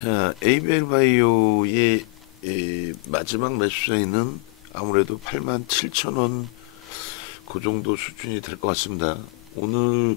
자, ABL 바이오의 마지막 매수자인은 아무래도 87,000원 그 정도 수준이 될 것 같습니다. 오늘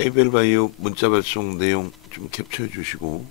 ABL 바이오 문자 발송 내용 좀 캡처해 주시고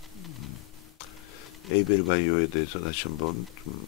ABL 바이오에 대해서 다시 한번 좀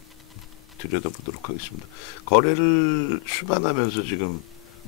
들여다보도록 하겠습니다. 거래를 수반하면서 지금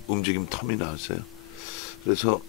움직임 텀이 나왔어요. 그래서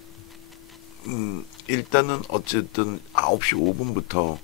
일단은 어쨌든 9시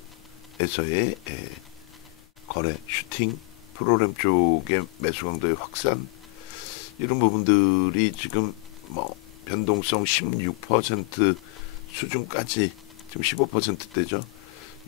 5분부터에서의 거래, 슈팅, 프로그램 쪽의 매수 강도의 확산 이런 부분들이 지금 뭐 변동성 16% 수준까지 지금 15%대죠.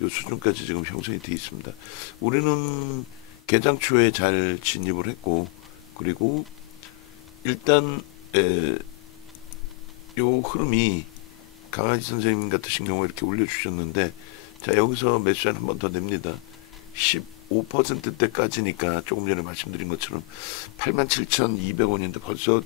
이 수준까지 지금 형성이 되어 있습니다. 우리는 개장 초에 잘 진입을 했고 그리고 일단 요 흐름이 강아지 선생님 같으신 경우에 이렇게 올려주셨는데 자 여기서 매수한 한 번 더 냅니다. 15%대까지니까 조금 전에 말씀드린 것처럼 87,200원인데 벌써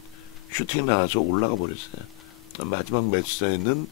슈팅 나와서 올라가 버렸어요. 마지막 매수자에는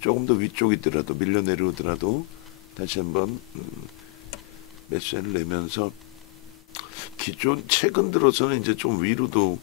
조금 더 위쪽이더라도 밀려 내려오더라도 다시 한번 매수자를 내면서 기존 최근 들어서는 이제 좀 위로도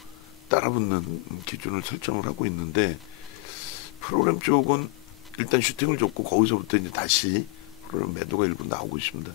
따라붙는 기준을 설정을 하고 있는데 프로그램 쪽은 일단 슈팅을 줬고 거기서부터 이제 다시 프로그램 매도가 일부 나오고 있습니다.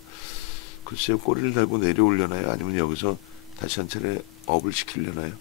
글쎄요, 꼬리를 달고 내려오려나요? 아니면 여기서 다시 한 차례 업을 시키려나요?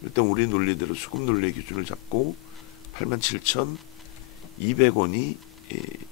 일단 우리 논리대로 수급 논리의 기준을 잡고 87,200원이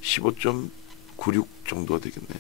15.96 정도가 되겠네요.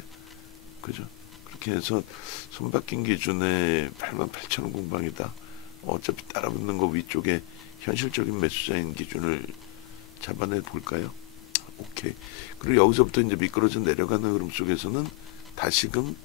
그죠? 그렇게 해서 손바뀐 기준에 88,000원 공방이다. 어차피 따라붙는 거 위쪽에 현실적인 매수자인 기준을 잡아내 볼까요? 오케이. 그리고 여기서부터 이제 미끄러져 내려가는 흐름 속에서는 다시금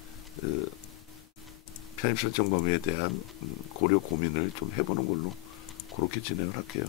편입 설정 범위에 대한 고려 고민을 좀 해보는 걸로 그렇게 진행을 할게요.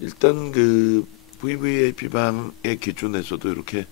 일단 그 VVIP 방의 기준에서도 이렇게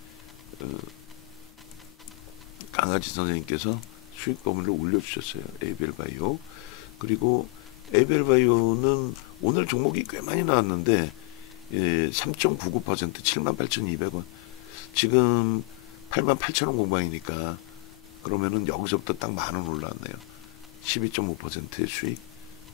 강아지 선생님께서 수익 범위를 올려주셨어요. ABL 바이오. 그리고 ABL 바이오는 오늘 종목이 꽤 많이 나왔는데 3.99% 78,200원 지금 88,000원 공방이니까 그러면은 여기서부터 딱 10,000원 올라왔네요. 12.5%의 수익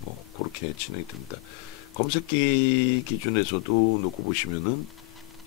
뭐 그렇게 진행이 됩니다. 검색기 기준에서도 놓고 보시면은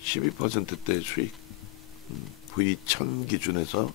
12%대 수익 V1000 기준에서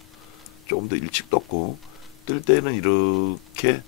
조금 더 일찍 떴고 뜰 때는 이렇게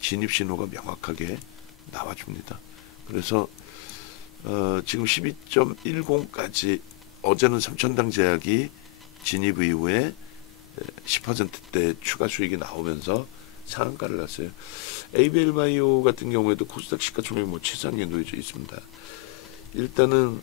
진입 신호가 명확하게 나와줍니다. 그래서 지금 12.10까지 어제는 3,000당 제약이 진입 이후에 10%대 추가 수익이 나오면서 상한가를 났어요. ABL 바이오 같은 경우에도 코스닥 시가총액 뭐 최상위에 놓여져 있습니다. 일단은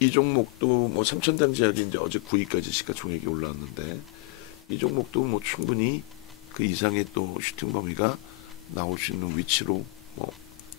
이 종목도 뭐 3,000당 제약이 이제 어제 9위까지 시가총액이 올라왔는데 이 종목도 뭐 충분히 그 이상의 또 슈팅 범위가 나올 수 있는 위치로 뭐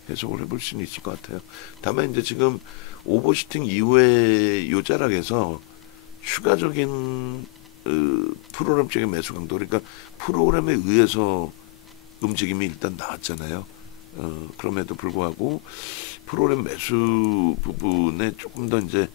해석을 해볼 수는 있을 것 같아요. 다만 이제 지금 오버슈팅 이후에 요 자락에서 추가적인 프로그램적인 매수 강도 그러니까 프로그램에 의해서 움직임이 일단 나왔잖아요. 그럼에도 불구하고 프로그램 매수 부분에 조금 더 이제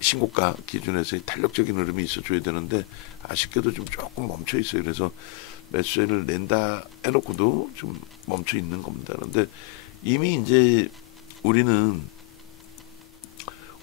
신고가 기준에서의 탄력적인 흐름이 있어줘야 되는데 아쉽게도 좀 조금 멈춰 있어요. 그래서 매수세를 낸다 해놓고도 좀 멈춰 있는 겁니다. 그런데 이미 이제 우리는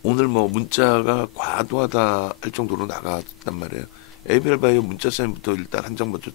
오늘 뭐 문자가 과도하다 할 정도로 나갔단 말이에요. ABL 바이오 문자 사인부터 일단 한 장 먼저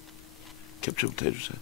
캡처부터 해주세요.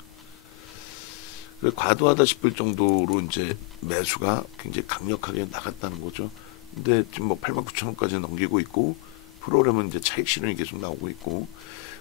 과도하다 싶을 정도로 이제 매수가 굉장히 강력하게 나갔다는 거죠. 근데 지금 뭐 89,000원까지 넘기고 있고 프로그램은 이제 차익 실현이 계속 나오고 있고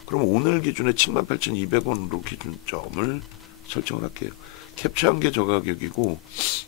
그럼 오늘 기준에 78,200원으로 기준점을 설정을 할게요. 캡처한 게 저 가격이고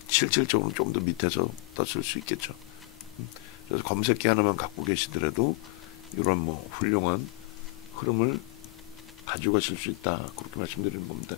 실질적으로 좀 더 밑에서 떴을 수 있겠죠. 그래서 검색기 하나만 갖고 계시더라도 이런 뭐 훌륭한 흐름을 가지고 가실 수 있다. 그렇게 말씀드리는 겁니다.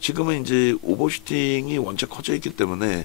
지금은 이제 오버슈팅이 원체 커져 있기 때문에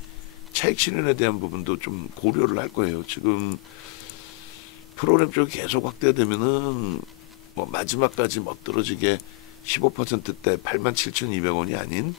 차익 실현에 대한 부분도 좀 고려를 할 거예요. 지금 프로그램 쪽이 계속 확대되면은 뭐 마지막까지 멋들어지게 15%대 87,200원이 아닌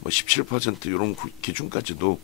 뭐 17% 이런 기준까지도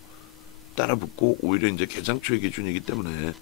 따라붙고 오히려 이제 개장 초의 기준이기 때문에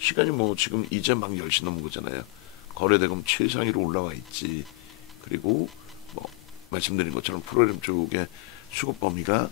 시간이 뭐 지금 이제 막 10시 넘은 거잖아요. 거래대금 최상위로 올라와 있지. 그리고 뭐 말씀드린 것처럼 프로그램 쪽에 수급 범위가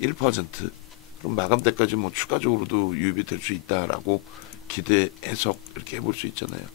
1%, 그럼 마감 때까지 뭐 추가적으로도 유입이 될 수 있다라고 기대 해석 이렇게 해볼 수 있잖아요.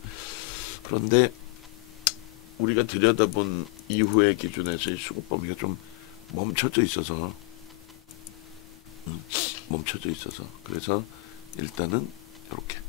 그런데 우리가 들여다본 이후의 기준에서의 수급 범위가 좀 멈춰져 있어서 그래서 일단은 이렇게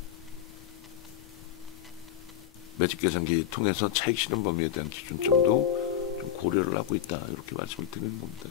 매직 계산기 통해서 차익 실현 범위에 대한 기준점도 좀 고려를 하고 있다, 이렇게 말씀을 드리는 겁니다.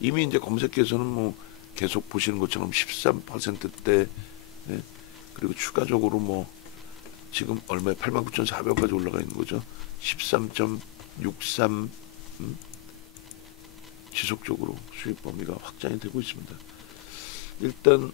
이미 이제 검색에서는 뭐 계속 보시는 것처럼 13%대, 네. 그리고 추가적으로 뭐 지금 얼마에 89,400까지 올라가 있는 거죠. 13.63, 지속적으로 수익 범위가 확장이 되고 있습니다. 일단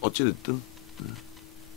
어찌됐든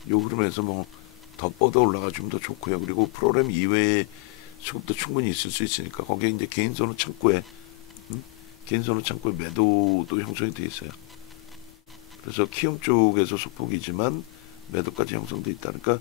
요 흐름에서 뭐 더 뻗어 올라가 주면 더 좋고요. 그리고 프로그램 이외의 수급도 충분히 있을 수 있으니까 거기에 이제 개인선호 창구에 매도도 형성이 되어 있어요. 그래서 키움 쪽에서 소폭이지만 매도까지 형성돼 있다. 그러니까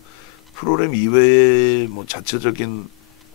프로그램 이외의 뭐 자체적인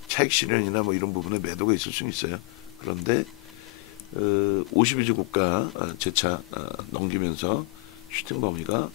차익 실현이나 뭐 이런 부분에 매도가 있을 수는 있어요. 그런데 52주 고가 재차 넘기면서 슈팅 범위가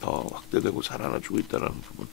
더 확대되고 살아나주고 있다는 부분,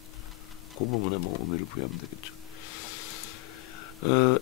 그 부분에 뭐 의미를 부여하면 되겠죠.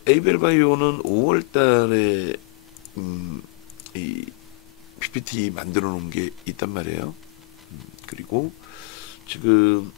에이벨바이오는 5월달에 이 PPT 만들어 놓은 게 있단 말이에요. 그리고 지금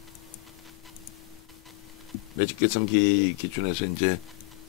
매직 계산기 기준에서 이제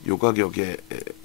요 가격의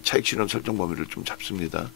차익 실현 설정 범위를 좀 잡습니다.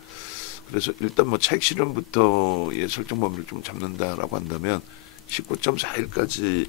그래서 일단 뭐 차익 실현부터의 설정 범위를 좀 잡는다라고 한다면 19.41까지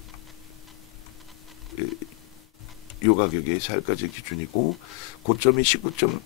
요 가격이 4일까지 기준이고, 고점이 19.15예요.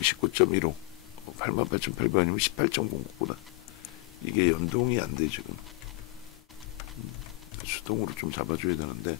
19.15. 88,800원이면 18.09보다 이게 연동이 안 돼 지금. 수동으로 좀 잡아줘야 되는데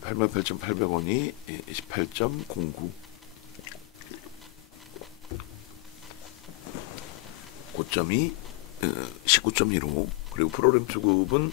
88,800원이 18.09, 고점이 19.15. 그리고 프로그램 수급은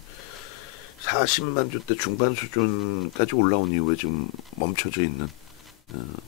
40만 주대 중반 수준까지 올라온 이후에 지금 멈춰져 있는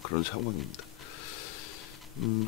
그런 상황입니다.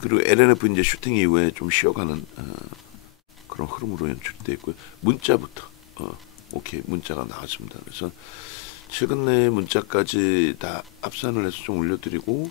그리고 LNF 이제 슈팅 이후에 좀 쉬어가는 그런 흐름으로 연출되어 있고요. 문자부터 오케이, 문자가 나왔습니다. 그래서 최근 내 문자까지 다 합산을 해서 좀 올려드리고,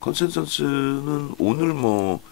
컨센서스는 오늘 뭐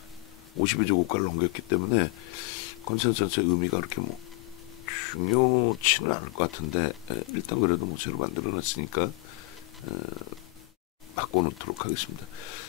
52주 고가를 넘겼기 때문에 컨센서스의 의미가 그렇게 뭐 중요치는 않을 것 같은데, 일단 그래도 뭐 새로 만들어놨으니까 바꿔놓도록 하겠습니다.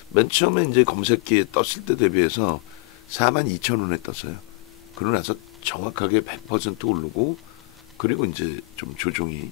맨 처음에 이제 검색기에 떴을 때 대비해서 42,000원에 떴어요. 그러고 나서 정확하게 100% 오르고, 그리고 이제 좀 조정이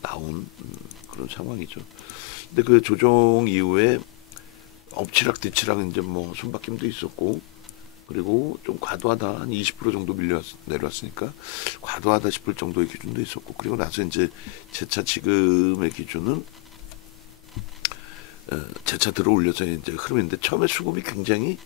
나온 그런 상황이죠. 근데 그 조정 이후에 엎치락 뒤치락 이제 뭐 손바뀜도 있었고, 그리고 좀 과도하다, 한 20% 정도 내려왔으니까 과도하다 싶을 정도의 기준도 있었고, 그리고 나서 이제 재차 지금의 기준은 재차 들어 올려서 이제 흐름인데, 처음에 수급이 굉장히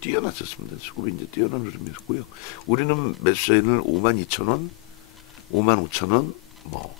뛰어났었습니다. 수급이 이제 뛰어난 흐름이었고요. 우리는 매수세는 52,000원, 55,000원, 뭐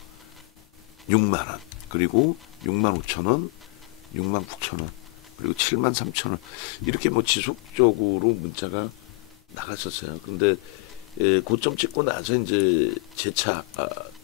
6만원, 그리고 65,000원, 69,000원, 그리고 73,000원, 이렇게 뭐 지속적으로 문자가 나갔었어요. 그런데 고점 찍고 나서 이제 재차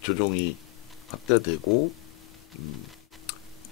조정이 확대되고,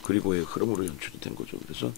그리고의 흐름으로 연출이 된 거죠. 그래서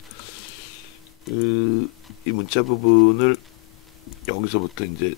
이 문자 부분을 여기서부터 이제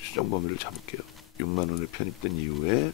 수정 범위를 잡을게요. 6만 원에 편입된 이후에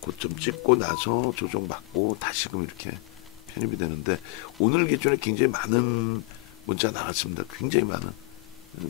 고점 찍고 나서 조정받고 다시금 이렇게 편입이 되는데, 오늘 기준에 굉장히 많은 문자 나왔습니다. 굉장히 많은.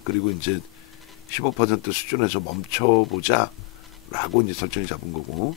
그리고 이제 15% 수준에서 멈춰보자 라고 이제 설정이 잡은 거고,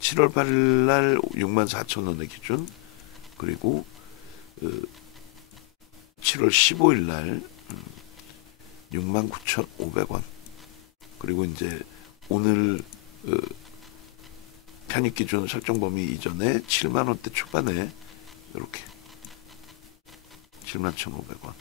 7월 8일 날 64,000원의 기준, 그리고 7월 15일 날 69,500원, 그리고 이제 오늘 편입 기준 설정 범위 이전에 7만 원대 초반에 이렇게 71,500원,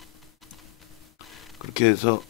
그렇게 해서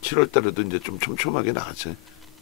7월 달에도 이제 좀 촘촘하게 나갔어요.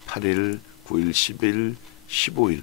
8일, 9일, 10일, 15일,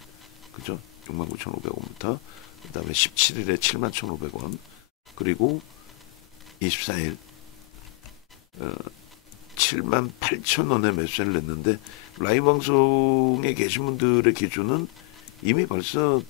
그죠? 69,500원부터 그 다음에 17일에 71,500원, 그리고 24일 78,000원에 매수를 냈는데, 라이브 방송에 계신 분들의 기준은 이미 벌써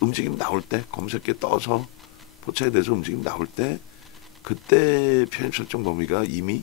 움직임 나올 때, 검색에 떠서 포착에 대해서 움직임 나올 때, 그때 편입 설정 범위가 이미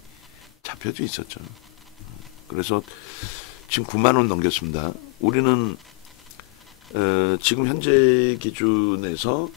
잡혀져 있었죠. 그래서 지금 9만 원 넘겼습니다. 우리는 지금 현재 기준에서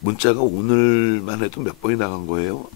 문자가 오늘만 해도 몇 번이 나간 거예요.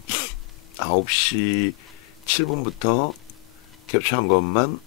9시 7분부터 캡처한 것만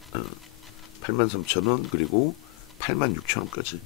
83,000원, 그리고 86,000원까지,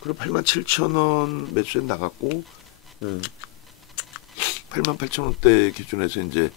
그리고 87,000원 매수에 나갔고 88,000원대 기준에서 이제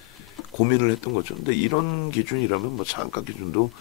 고민을 했던 거죠. 근데 이런 기준이라면 뭐 상한가 기준도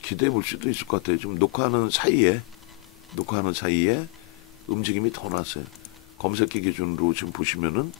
기대해 볼 수도 있을 것 같아요. 지금 녹화하는 사이에 움직임이 더 났어요. 검색기 기준으로 지금 보시면은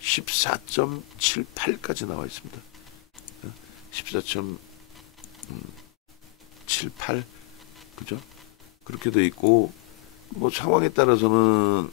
14.78까지 나와 있습니다. 14.78, 그죠? 그렇게 돼 있고, 뭐 상황에 따라서는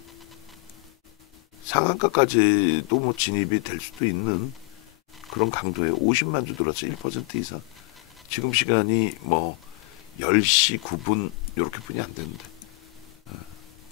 상한가까지도 뭐 진입이 될 수도 있는 그런 강도예요. 50만 주 들어서 1% 이상. 지금 시간이 뭐 10시 9분 이렇게 분이 안 되는데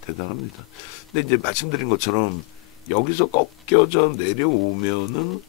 대단합니다. 근데 이제 말씀드린 것처럼 여기서 꺾여져 내려오면은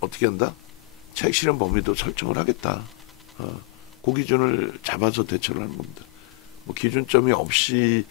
어떻게 한다? 차익 실현 범위도 설정을 하겠다. 그 기준을 잡아서 대처를 하는 겁니다. 뭐 기준점이 없이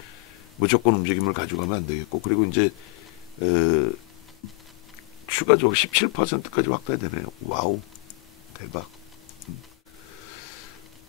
무조건 움직임을 가져가면 안 되겠고, 그리고 이제 추가적으로 17%까지 확대되네요. 와우, 대박.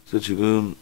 그래서 지금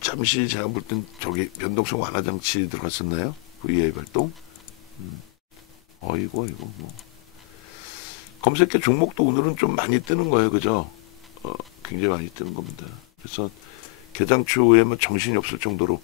잠시 제가 볼 땐 저기 변동성 완화 장치 들어갔었나요? VA 발동. 이거 뭐 검색계 종목도 오늘은 좀 많이 뜨는 거예요, 그죠? 굉장히 많이 뜨는 겁니다. 그래서 개장 초에 뭐 정신이 없을 정도로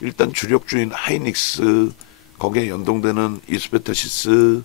일단 주력주인 하이닉스, 거기에 연동되는 이스페타시스,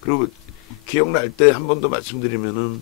그리고 기억날 때 한 번 더 말씀드리면은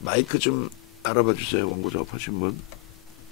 마이크 좀 알아봐 주세요. 원고 작업하신 분.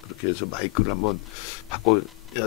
그렇게 해서 마이크를 한번 바꿔야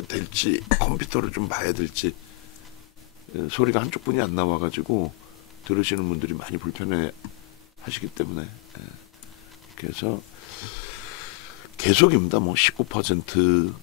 될지, 컴퓨터를 좀 봐야 될지, 소리가 한쪽 분이 안 나와가지고 들으시는 분들이 많이 불편해 하시기 때문에, 이렇게 해서 계속입니다. 뭐 19%.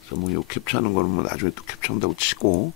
그래서 뭐 요 캡처하는 거는 뭐 나중에 또 캡처한다고 치고,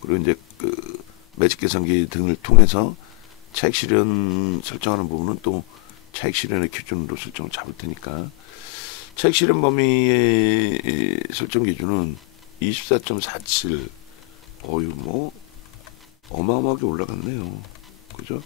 그리고 이제 그 매직 계산기 등을 통해서 차익 실현 설정하는 부분은 또 차익 실현의 기준으로 설정을 잡을 테니까, 차익 실현 범위의 설정 기준은 24.47. 뭐 어마어마하게 올라갔네요. 그죠?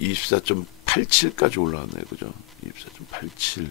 24.87까지 올라왔네요. 그죠? 24.87.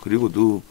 그리고도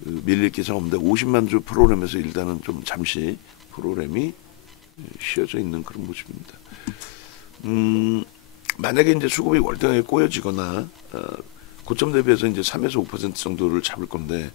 밀릴 기사가 없는데 50만 주 프로그램에서 일단은 좀 잠시 프로그램이 쉬어져 있는 그런 모습입니다. 만약에 이제 수급이 월등하게 꼬여지거나 고점 대비해서 이제 3에서 5% 정도를 잡을 건데,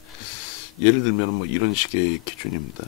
예를 들면 뭐 이런 식의 기준입니다.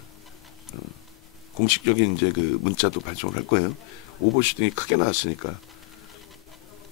공식적인 이제 그 문자도 발송을 할 거예요. 오버슈팅이 크게 나왔으니까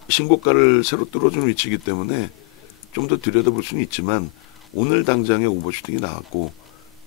신고가를 새로 뚫어주는 위치이기 때문에 좀 더 들여다볼 수는 있지만, 오늘 당장에 오버슈팅이 나왔고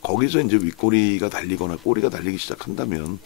거기서 이제 윗꼬리가 달리거나 꼬리가 달리기 시작한다면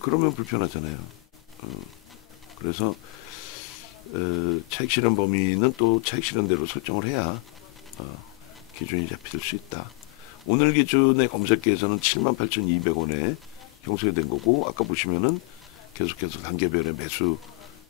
그러면 불편하잖아요. 그래서 차익 실현 범위는 또 차익 실현대로 설정을 해야 기준이 잡힐 수 있다. 오늘 기준의 검색기에서는 78,200원에 형성이 된 거고, 아까 보시면은 계속해서 단계별의 매수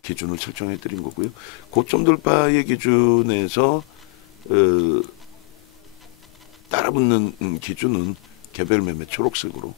기준을 설정해 드린 거고요. 고점 돌파의 기준에서 따라붙는 기준은 개별 매매 초록색으로,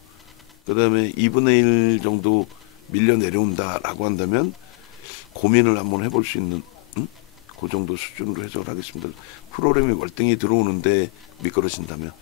그 다음에 2분의 1 정도 밀려 내려온다라고 한다면 고민을 한번 해볼 수 있는 그 정도 수준으로 해석을 하겠습니다. 프로그램이 월등히 들어오는데 미끄러진다면.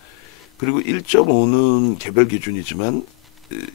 그리고 1.5는 개별 기준이지만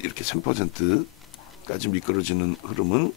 이렇게 3%까지 미끄러지는 흐름은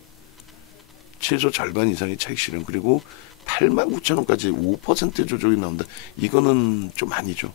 최소 절반 이상의 차익 실현, 그리고 89,000원까지 5% 조정이 나온다. 이거는 좀 아니죠.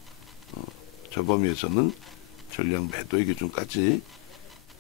저 범위에서는 전량 매도의 기준까지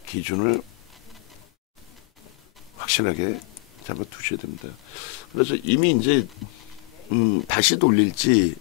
기준을 확실하게 잡아 두셔야 됩니다. 그래서 이미 이제 다시 돌릴지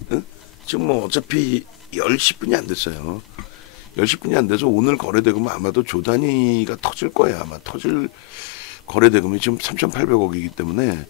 지금 뭐 어차피 10분이 안 됐어요. 10분이 안 돼서 오늘 거래대금은 아마도 조단위가 터질 거야. 아마 터질 거래대금이 지금 3,800억이기 때문에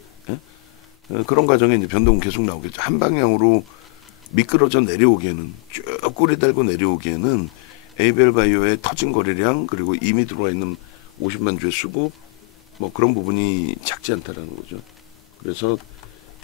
그런 과정에 이제 변동은 계속 나오겠죠. 한 방향으로 미끄러져 내려오기에는 쭉 꼬리 달고 내려오기에는 에이벨바이오의 터진 거래량 그리고 이미 들어와 있는 50만 주의 수급 뭐 그런 부분이 작지 않다라는 거죠. 그래서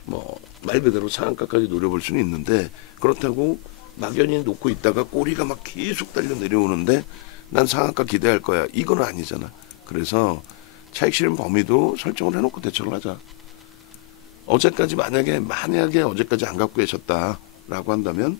뭐 말 그대로 상한가까지 노려볼 수는 있는데 그렇다고 막연히 놓고 있다가 꼬리가 막 계속 달려 내려오는데 난 상한가 기대할 거야. 이건 아니잖아. 그래서 차익 실현 범위도 설정을 해놓고 대처를 하자. 어제까지 만약에 어제까지 안 갖고 계셨다라고 한다면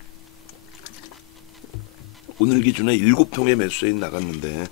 오늘 기준에 7통의 매수세인 나갔는데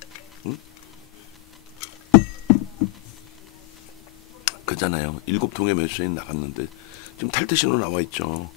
그잖아요. 7통의 매수세인 나갔는데 지금 탈퇴 신호 나와 있죠.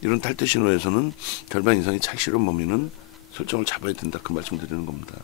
이런 탈퇴 신호에서는 절반 이상의 차익 실현 범위는 설정을 잡아야 된다. 그 말씀 드리는 겁니다.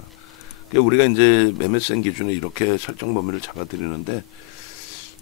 그러니까 우리가 이제 매매센 기준에 이렇게 설정 범위를 잡아 드리는데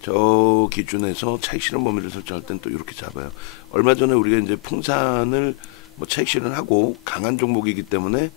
저 기준에서 차익 실현 범위를 설정할 때는 또 이렇게 잡아요. 얼마 전에 우리가 이제 풍산을 뭐 차익 실현하고 강한 종목이기 때문에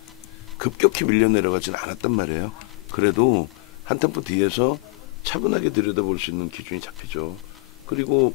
급격히 밀려 내려가지는 않았단 말이에요. 그래도 한 템포 뒤에서 차분하게 들여다볼 수 있는 기준이 잡히죠. 그리고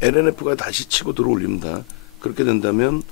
LNF가 다시 치고 들어올립니다. 그렇게 된다면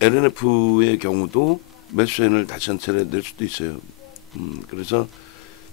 LNF의 경우도 매수세를 다시 한 차례 낼 수도 있어요. 그래서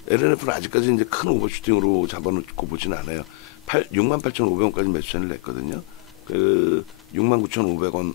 LNF는 아직까지 이제 큰 오버슈팅으로 잡아놓고 보지는 않아요. 68,500원까지 매수세를 냈거든요. 그 69,500원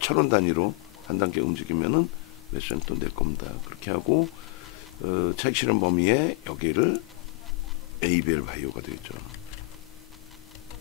1,000원 단위로 한 단계 움직이면은 매수세는 또 낼 겁니다. 그렇게 하고 차익 실현 범위에 여기를 에이벨바이오가 되겠죠.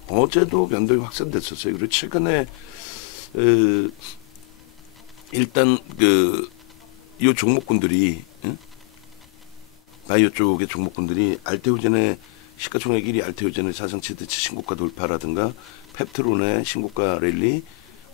어제도 변동이 확산됐었어요. 그리고 최근에 일단 이 종목군들이 바이오 쪽의 종목군들이 알테오젠의 시가총액 1위 알테오젠의 사상 최대치 신고가 돌파라든가 펩트론의 신고가 랠리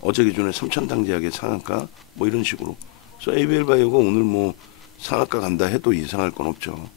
어제 기준에 3천 당제약의 상한가 뭐 이런 식으로. 그래서 에이벨바이오가 오늘 뭐 상한가 간다 해도 이상할 건 없죠.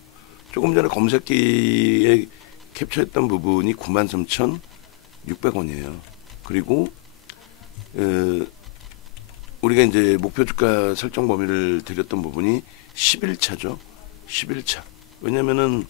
조금 전에 검색기에 캡처했던 부분이 93,600원이에요. 그리고 우리가 이제 목표 주가 설정 범위를 드렸던 부분이 11차죠. 11차. 왜냐면은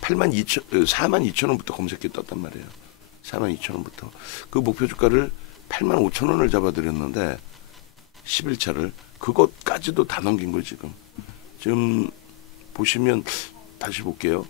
42,000원부터 검색기에 떴단 말이에요. 42,000원부터. 그 목표 주가를 85,000원을 잡아드렸는데 11차를 그것까지도 다 넘긴 거예요. 지금 보시면 다시 볼게요.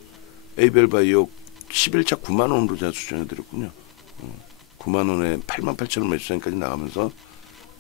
에이벨바이오 11차 9만 원으로 제가 수정해 드렸군요. 9만 원에 88,000원 매수장까지 나가면서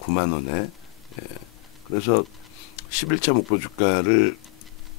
9만 원에 그래서 11차 목표 주가를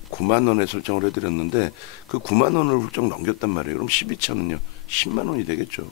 9만 원에 설정을 해드렸는데 그 9만 원을 훌쩍 넘겼단 말이에요. 그럼 12차는요 10만 원이 되겠죠.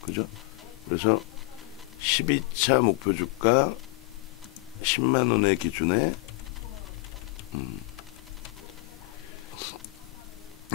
그죠? 그래서 12차 목표 주가 10만 원의 기준에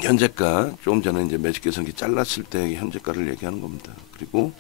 현재가 조금 전에 이제 매직 계산기 잘랐을 때 현재가를 얘기하는 겁니다. 그리고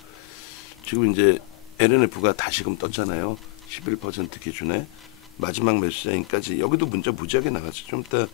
지금 이제 LNF가 다시금 떴잖아요. 11% 기준에 마지막 매수자인까지 여기도 문자 무지하게 나갔죠. 좀 이따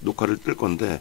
녹화를 뜰 건데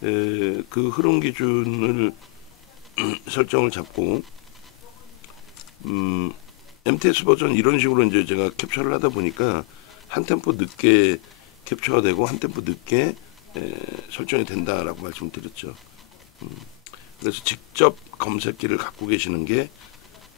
그 흐름 기준을 설정을 잡고 MTS 버전 이런 식으로 이제 제가 캡처를 하다 보니까 한 템포 늦게 캡처가 되고 한 템포 늦게 설정이 된다라고 말씀드렸죠. 그래서 직접 검색기를 갖고 계시는 게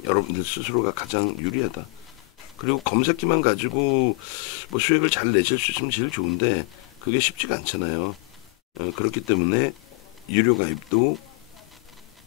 여러분들 스스로가 가장 유리하다. 그리고 검색기만 가지고 뭐 수익을 잘 내실 수 있으면 제일 좋은데 그게 쉽지가 않잖아요. 그렇기 때문에 유료 가입도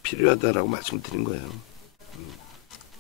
필요하다라고 말씀드린 거예요.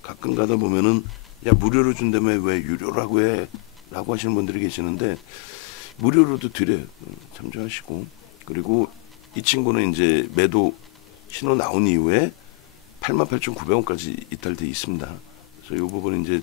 가끔 가다 보면은 야 무료로 준다며 왜 유료라고 해? 라고 하시는 분들이 계시는데 무료로도 드려요. 참조하시고. 그리고 이 친구는 이제 매도 신호 나온 이후에 88,900원까지 이탈돼 있습니다. 그래서 이 부분은 이제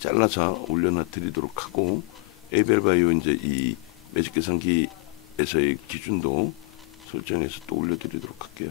잘라서 올려놔 드리도록 하고 에이벨바이오 이제 이 매직 계산기에서의 기준도 설정해서 또 올려드리도록 할게요.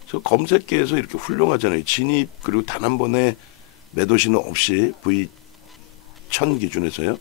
그래서 검색기에서 이렇게 훌륭하잖아요. 진입 그리고 단 한 번에 매도 신호 없이 V1000 기준에서요.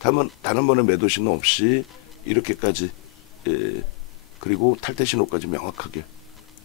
단 한 번에 매도 신호 없이 이렇게까지 그리고 탈퇴 신호까지 명확하게.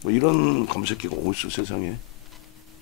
뭐 이런 검색기가 어딨어 세상에.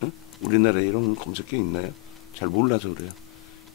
응? 우리나라에 이런 검색기 있나요? 잘 몰라서 그래요.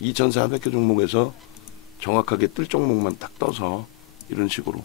2,400개 종목에서 정확하게 뜰 종목만 딱 떠서 이런 식으로.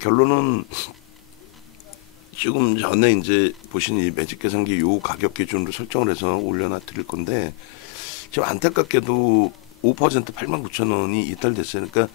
결론은 지금 전에 이제 보신 이 매직 계산기 요 가격 기준으로 설정을 해서 올려놔 드릴 건데, 지금 안타깝게도 5% 89,000원이 이탈됐어요. 그러니까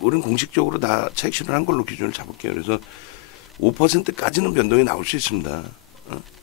우리는 공식적으로 다 차익 실현한 걸로 기준을 잡을게요. 그래서 5%까지는 변동이 나올 수 있습니다.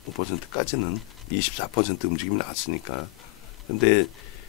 5%까지는 24% 움직임이 나왔으니까. 근데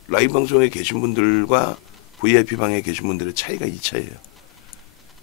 라이브 방송에 계신 분들과 VIP 방에 계신 분들의 차이가 이 차이예요.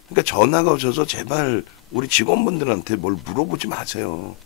그러니까 전화가 오셔서 제발 우리 직원분들한테 뭘 물어보지 마세요.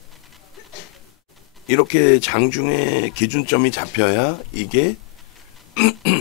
이렇게 장중에 기준점이 잡혀야 이게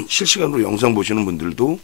실시간으로 영상 보시는 분들도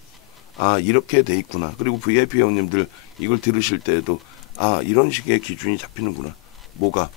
아 이렇게 돼 있구나. 그리고 VIP 회원님들 이걸 들으실 때에도 아 이런 식의 기준이 잡히는구나. 뭐가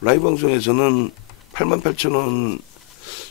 라이브 방송에서는 88,000원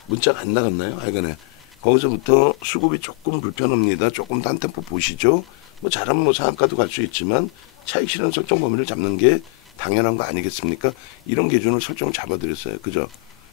문자가 안 나갔나요? 하여간에 거기서부터 수급이 조금 불편합니다. 조금 더 한 템포 보시죠. 뭐 잘하면 뭐 상한가도 갈 수 있지만 차익 실현 설정 범위를 잡는 게 당연한 거 아니겠습니까? 이런 기준을 설정을 잡아드렸어요. 그죠?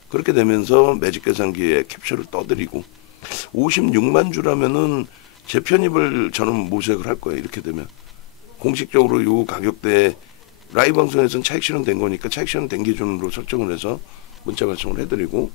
그렇게 되면서 매직 계산기에 캡처를 떠드리고 56만 주라면은 재편입을 저는 모색을 할 거예요. 이렇게 되면 공식적으로 요 가격대에 라이브 방송에서는 차익 실현된 거니까 차익 실현된 기준으로 설정을 해서 문자 발송을 해드리고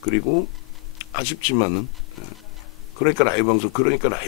그리고 아쉽지만은 그러니까 라이브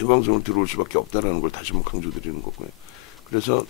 방송을 들어올 수밖에 없다라는 걸 다시 한번 강조드리는 거고요. 그래서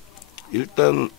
일단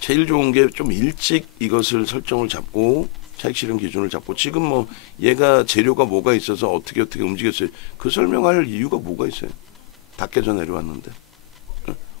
제일 좋은 게 좀 일찍 이것을 설정을 잡고 차익 실현 기준을 잡고 지금 뭐 얘가 재료가 뭐가 있어서 어떻게 움직였어요. 그 설명할 이유가 뭐가 있어요. 다 깨져 내려왔는데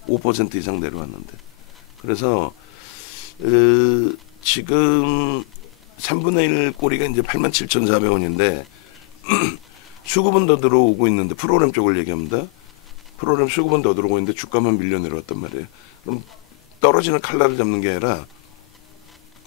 5% 이상 내려왔는데 그래서 지금 3분의 1 꼬리가 이제 87,400원인데 수급은 더 들어오고 있는데 프로그램 쪽을 얘기합니다. 프로그램 수급은 더 들어오고 있는데 주가만 밀려 내려왔단 말이에요. 그럼 떨어지는 칼날을 잡는 게 아니라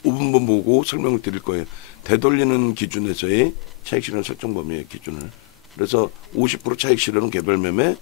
5분번 보고 설명을 드릴 거예요. 되돌리는 기준에서의 차익 실현 설정 범위의 기준을. 그래서 50% 차익 실현은 개별 매매,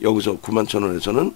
여기서 91,000원에서는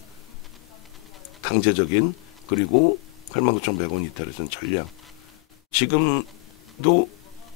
강제적인, 그리고 89,100원 이탈에서는 전량. 지금도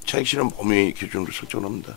차익 실현 범위 기준으로 설정합니다.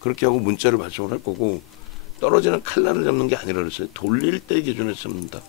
그렇게 하고 문자를 발송을 할 거고 떨어지는 칼날을 잡는 게 아니라 그랬어요. 돌릴 때 기준에 씁니다.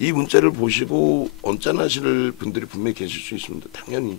이 문자를 보시고 언짢아하실 분들이 분명히 계실 수 있습니다. 당연히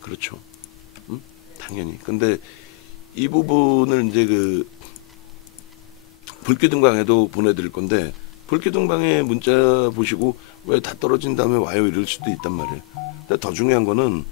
그렇죠. 당연히. 근데 이 부분을 이제 그 불기둥방에도 보내드릴 건데 불기둥방에 문자 보시고 왜 다 떨어진 다음에 와요 이럴 수도 있단 말이에요. 근데 더 중요한 거는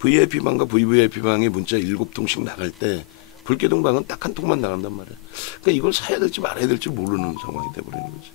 VIP방과 VVIP방에 문자 7통씩 나갈 때 불기둥방은 딱 한 통만 나간단 말이에요. 그러니까 이걸 사야 될지 말아야 될지 모르는 상황이 돼버리는 거지.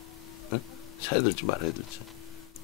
네? 사야 될지 말아야 될지.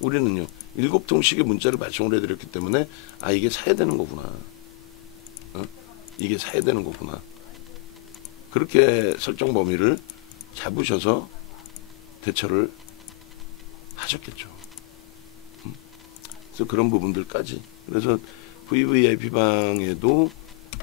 우리는요 7통씩의 문자를 발송을 해드렸기 때문에 아 이게 사야 되는 거구나. 이게 사야 되는 거구나. 그렇게 설정 범위를 잡으셔서 대처를 하셨겠죠. 그래서 그런 부분들까지. 그래서 VVIP방에도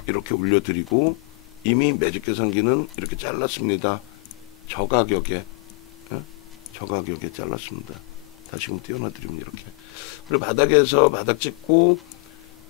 이렇게 올려드리고 이미 매직 계산기는 이렇게 잘랐습니다. 저가격에 잘랐습니다. 다시금 띄워놔드리면 이렇게. 그리고 바닥에서 바닥 찍고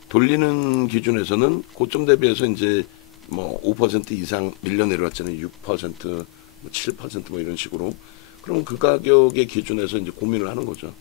돌리는 기준에서는 고점 대비해서 이제 뭐 5% 이상 밀려 내려왔잖아요. 6%, 뭐 7% 뭐 이런 식으로. 그럼 그 가격의 기준에서 이제 고민을 하는 거죠.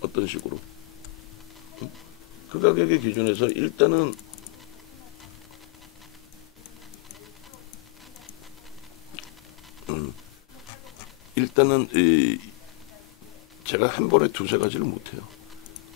어떤 식으로? 그 가격의 기준에서 일단은 제가 한 번에 두세 가지를 못해요.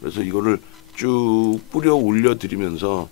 그래서 이거를 쭉 뿌려 올려드리면서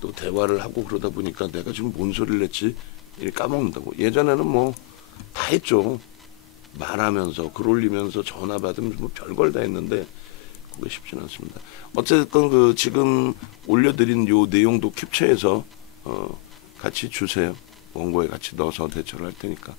또 대화를 하고 그러다 보니까 내가 지금 뭔 소리를 했지 까먹는다고. 예전에는 뭐 다 했죠. 말하면서 글 올리면서 전화 받으면서 뭐 별걸 다 했는데 그게 쉽지는 않습니다. 어쨌든 그 지금 올려드린 요 내용도 캡처해서 같이 주세요. 원고에 같이 넣어서 대처를 할 테니까.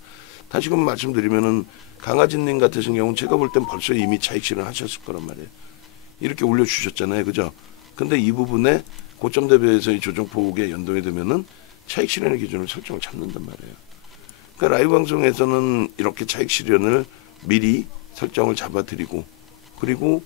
다시금 말씀드리면은 강아지님 같으신 경우는 제가 볼 땐 벌써 이미 차익 실현 하셨을 거란 말이에요. 이렇게 올려주셨잖아요. 그죠? 근데 이 부분에 고점 대비해서 이 조정폭에 연동이 되면은 차익 실현의 기준을 설정을 잡는단 말이에요. 그러니까 라이브 방송에서는 이렇게 차익 실현을 미리 설정을 잡아드리고, 그리고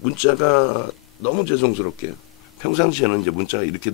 문자가 너무 죄송스럽게 평상시에는 이제 문자가 이렇게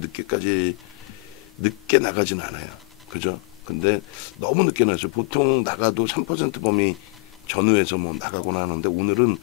늦게 나가진 않아요. 그죠? 근데 너무 늦게 나서 보통 나가도 3% 범위 전후에서 뭐 나가거나 하는데, 오늘은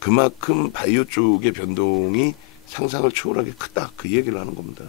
그만큼 바이오 쪽의 변동이 상상을 초월하게 크다, 그 얘기를 하는 겁니다.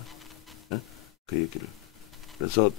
네? 그 얘기를. 그래서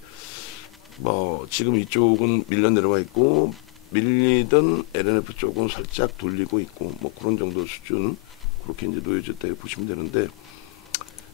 뭐 지금 이쪽은 밀려 내려와 있고, 밀리던 LNF 쪽은 살짝 돌리고 있고, 뭐 그런 정도 수준, 그렇게 이제 놓여졌다 보시면 되는데,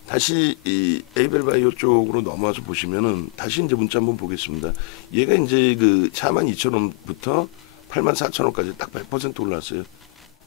다시 이 에이벨바이오 쪽으로 넘어와서 보시면은 다시 이제 문자 한번 보겠습니다. 얘가 이제 그 42,000원부터 84,000원까지 딱 100% 올랐어요.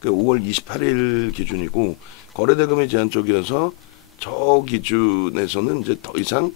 그 5월 28일 기준이고, 거래대금의 제한 쪽이어서 저 기준에서는 이제 더 이상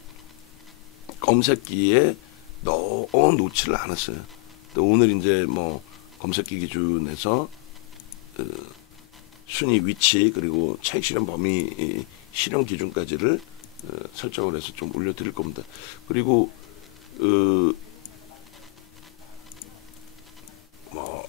검색기에 넣어 놓지를 않았어요. 또 오늘 이제 뭐 검색기 기준에서 순위 위치, 그리고 차익 실현 범위 실현 기준까지를 설정을 해서 좀 올려드릴 겁니다. 그리고 뭐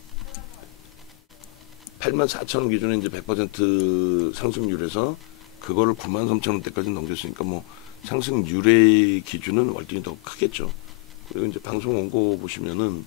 84,000원 기준에 이제 100% 상승률에서 그거를 93,000원대까지 넘겼으니까 뭐 상승률의 기준은 월등히 더 크겠죠. 그리고 이제 방송 원고 보시면은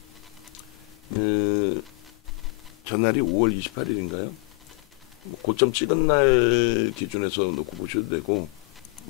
전날이 5월 28일인가요? 고점 찍은 날 기준에서 놓고 보셔도 되고,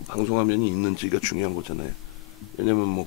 방송화면이 있는지가 중요한 거잖아요. 왜냐면 뭐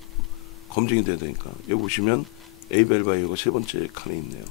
검증이 돼야 되니까. 여기 보시면 에이벨바이오가 세 번째 칸에 있네요.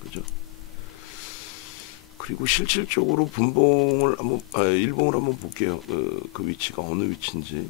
그죠? 그리고 실질적으로 분봉을 한번, 일봉을 한번 볼게요. 그 위치가 어느 위치인지.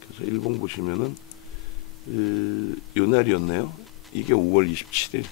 그래서 일봉 보시면은 요 날이었네요. 이게 5월 27일,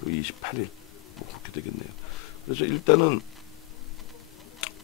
그리고 28일, 뭐 그렇게 되겠네요. 그래서 일단은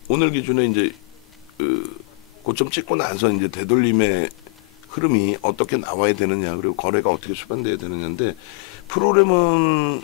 오늘 기준에 이제 고점 찍고 나서 이제 되돌림의 흐름이 어떻게 나와야 되느냐, 그리고 거래가 어떻게 수반돼야 되느냐인데, 프로그램은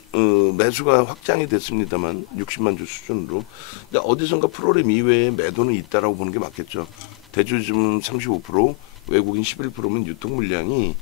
매수가 확장이 됐습니다만 60만 주 수준으로. 근데 어디선가 프로그램 이외에 매도는 있다라고 보는 게 맞겠죠. 대주주는 35%, 외국인 11%면 유통 물량이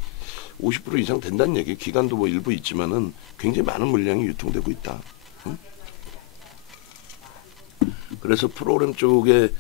50% 이상 된다는 얘기. 기간도 뭐 일부 있지만은 굉장히 많은 물량이 유통되고 있다. 응? 그래서 프로그램 쪽에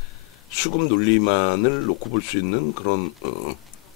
수급 논리만을 놓고 볼 수 있는 그런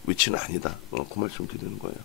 위치는 아니다. 그 말씀 드리는 거예요.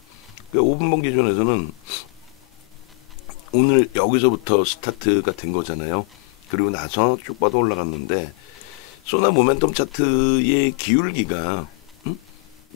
그러니까 5분봉 기준에서는 오늘 여기서부터 스타트가 된 거잖아요. 그리고 나서 쭉 뻗어 올라갔는데, 소나 모멘텀 차트의 기울기가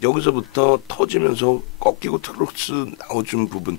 여기서부터 터지면서 꺾이고 트로스 나오준 부분,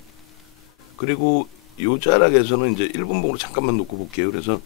그리고 요 자락에서는 이제 1분봉으로 잠깐만 놓고 볼게요. 그래서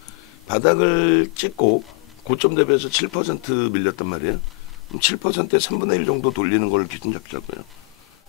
바닥을 찍고 고점 대비해서 7% 밀렸단 말이에요. 7%에 3분의 1 정도 돌리는 걸 기준 잡자고요.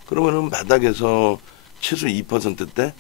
그러면은 바닥에서 최소 2%대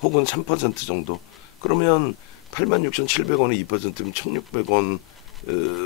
혹은 3% 정도, 그러면 86,700원에 2%면 1,600원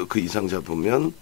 그 이상 잡으면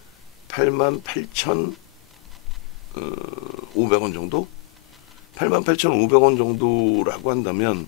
88,500원 정도? 88,500원 정도라고 한다면,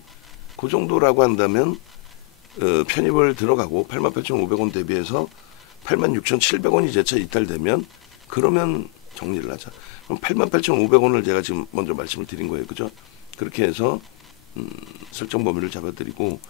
그 정도라고 한다면 편입을 들어가고 88,500원 대비해서 86,700원이 재차 이탈되면, 그러면 정리를 하자. 그럼 88,500원을 제가 지금 먼저 말씀을 드린 거예요. 그죠? 그렇게 해서 설정 범위를 잡아드리고,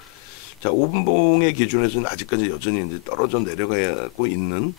자, 5분봉의 기준에서는 아직까지 여전히 이제 떨어져 내려가고 있는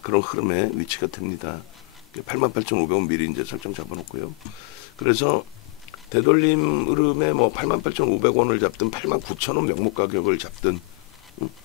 그런 흐름의 위치가 됩니다. 88,500원 미리 이제 설정 잡아놓고요. 그래서 되돌림 흐름에 뭐 88,500원을 잡든 89,000원 명목 가격을 잡든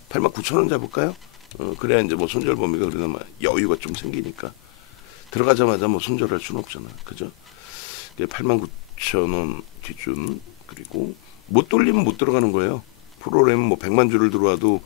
89,000원 잡을까요? 그래야 이제 뭐 손절 범위가 그러나 여유가 좀 생기니까. 들어가자마자 뭐 손절할 수는 없잖아. 그죠? 89,000원 기준. 그리고 못 돌리면 못 들어가는 거예요. 프로그램은 뭐 100만 주를 들어와도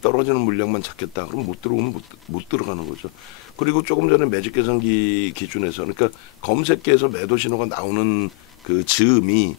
떨어지는 물량만 찾겠다. 그럼 못 들어오면 못 들어가는 거죠. 그리고 조금 전에 매직 계산기 기준에서, 그러니까 검색기에서 매도 신호가 나오는 그 즈음이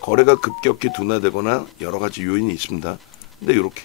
거래가 급격히 둔화되거나 여러 가지 요인이 있습니다. 근데 이렇게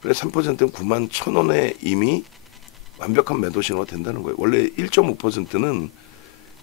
그래 3%는 91,000원에 이미 완벽한 매도 신호가 된다는 거예요. 원래 1.5%는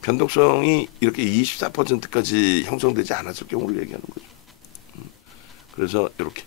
변동성이 이렇게 24%까지 형성되지 않았을 경우를 얘기하는 거죠. 그래서 이렇게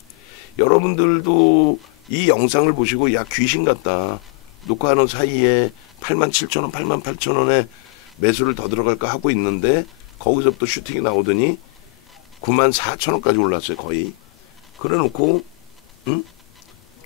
여러분들도 이 영상을 보시고 야 귀신 같다, 녹화하는 사이에 87,000원, 88,000원에 매수를 더 들어갈까 하고 있는데 거기서부터 슈팅이 나오더니 94,000원까지 올랐어요. 거의. 그래 놓고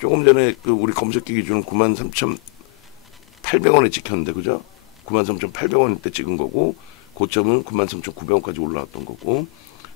조금 전에 그 우리 검색기 기준은 93,800원에 찍혔는데 그죠? 93,800원 때 찍은 거고 고점은 93,900원까지 올라왔던 거고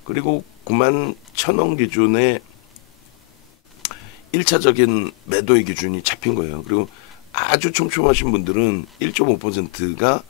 그리고 91,000원 기준에 1차적인 매도의 기준이 잡힌 거예요. 그리고 아주 촘촘하신 분들은 1.5%가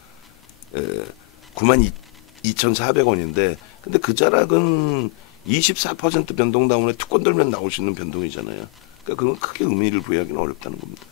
92,400원인데 근데 그 자락은 24% 변동 다음에 특권 들면 나올 수 있는 변동이잖아요. 그러니까 그건 크게 의미를 부여하기는 어렵다는 겁니다.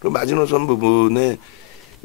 그리고 마지노선 부분에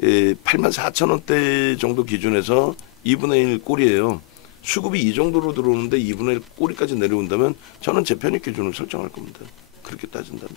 84,000원대 정도 기준에서 2분의 1 꼴이에요. 수급이 이 정도로 들어오는데 2분의 1 꼴이까지 내려온다면 저는 제 편입 기준을 설정할 겁니다. 그렇게 따진다면.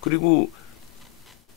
그리고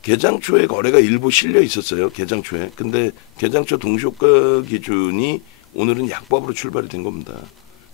개장 초에 거래가 일부 실려 있었어요. 개장 초에. 근데 개장 초 동시효과 기준이 오늘은 약보합으로 출발이 된 겁니다.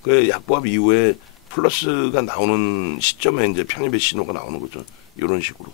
그 약보합 이후에 플러스가 나오는 시점에 이제 편입의 신호가 나오는 거죠. 이런 식으로.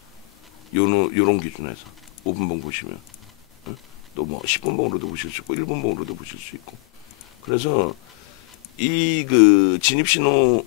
요런 기준에서 5분봉 보시면 또 뭐 10분봉으로도 보실 수 있고 1분봉으로도 보실 수 있고. 그래서 이 그 진입 신호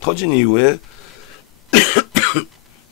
터진 이후에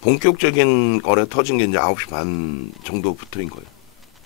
본격적인 거래 터진 게 이제 9시 반 정도부터인 거예요.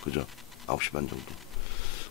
그죠? 9시 반 정도.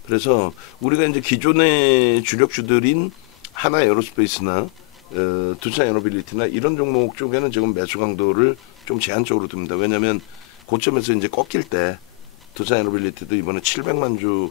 그래서 우리가 이제 기존의 주력주들인 하나 에어로스페이스나 두산 에어로빌리티나 이런 종목 쪽에는 지금 매수 강도를 좀 제한적으로 둡니다. 왜냐하면 고점에서 이제 꺾일 때 두산 에어로빌리티도 이번에 700만 주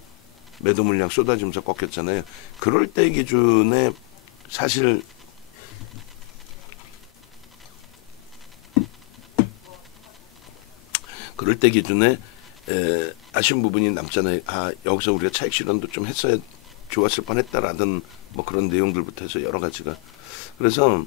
매도 물량 쏟아지면서 꺾였잖아요. 그럴 때 기준에 사실 그럴 때 기준에 아쉬운 부분이 남잖아요. 아 여기서 우리가 차익 실현도 좀 했어야 좋았을 뻔했다라든 뭐 그런 내용들부터 해서 여러 가지가 그래서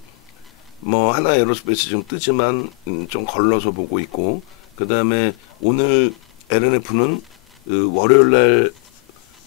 뭐 하나 에어로스페이스 지금 뜨지만 좀 걸러서 보고 있고 그 다음에 오늘 LNF는 월요일날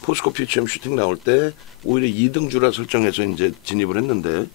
포스코 퓨처엠 슈팅 나올 때 오히려 2등주라 설정해서 이제 진입을 했는데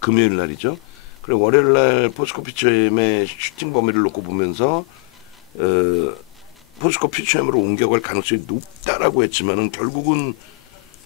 금요일 날이죠. 그리고 월요일날 포스코 퓨처엠의 슈팅 범위를 놓고 보면서 포스코 퓨처엠으로 옮겨갈 가능성이 높다라고 했지만은 결국은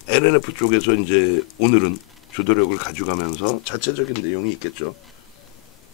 LNF 쪽에서 이제 오늘은 주도력을 가져가면서 자체적인 내용이 있겠죠.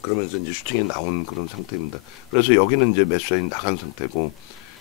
그러면서 이제 슈팅에 나온 그런 상태입니다. 그래서 여기는 이제 매수 사인이 나간 상태고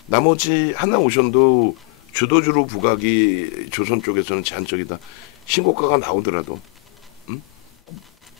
나머지 하나오션도 주도주로 부각이 조선 쪽에서는 제한적이다. 신고가가 나오더라도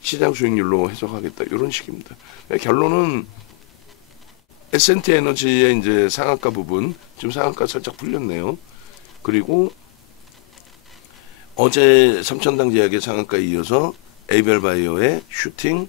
시장 수익률로 해석하겠다. 이런 식입니다. 결론은 S&T 에너지의 이제 상한가 부분 지금 상한가 살짝 풀렸네요. 그리고 어제 삼천당 제약의 상한가에 이어서 에이벨바이오의 슈팅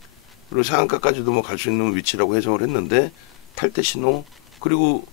그리고 상한가까지도 뭐 갈 수 있는 위치라고 해석을 했는데 탈퇴 신호 그리고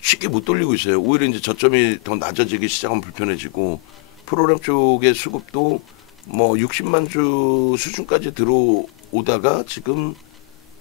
쉽게 못 돌리고 있어요. 오히려 이제 저점이 더 낮아지기 시작하면 불편해지고 프로그램 쪽의 수급도 뭐 60만 주 수준까지 들어오다가 지금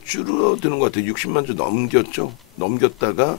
줄어드는 것 같아요. 60만 주 넘겼죠. 넘겼다가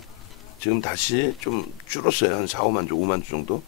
지금 다시 좀 줄었어요. 한 4, 5만 주, 5만 주 정도.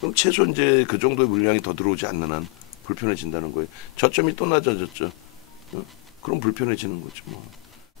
그럼 최소 이제 그 정도의 물량이 더 들어오지 않는 한 불편해진다는 거예요. 저점이 또 낮아졌죠. 그럼 불편해지는 거죠. 뭐.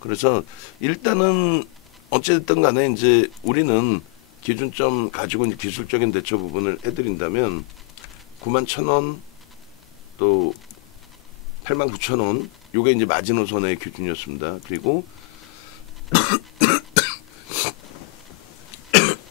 그래서 일단은 어쨌든 간에 이제 우리는 기준점 가지고 이제 기술적인 대처 부분을 해드린다면 91,000원 또 89,000원 요게 이제 마지노선의 기준이었습니다. 그리고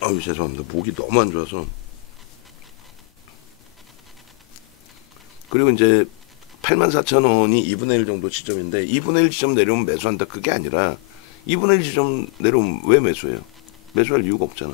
아유 죄송합니다. 목이 너무 안 좋아서 그리고 이제 84,000원이 2분의 1 정도 지점인데 2분의 1 지점 내려오면 매수한다 그게 아니라 2분의 1 지점 내려오면 왜 매수해요? 매수할 이유가 없잖아.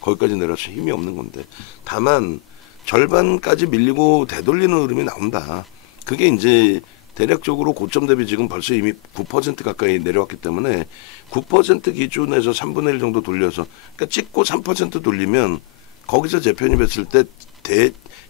거기까지 내려서 힘이 없는 건데 다만 절반까지 밀리고 되돌리는 흐름이 나온다. 그게 이제 대략적으로 고점 대비 지금 벌써 이미 9% 가까이 내려왔기 때문에 9% 기준에서 3분의 1 정도 돌려서 그러니까 찍고 3% 돌리면 거기서 재편입했을 때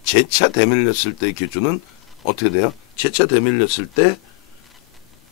재차 대밀렸을 때 기준은 어떻게 돼요? 재차 대밀렸을 때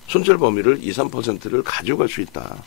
손절 범위를 2, 3%를 가져갈 수 있다.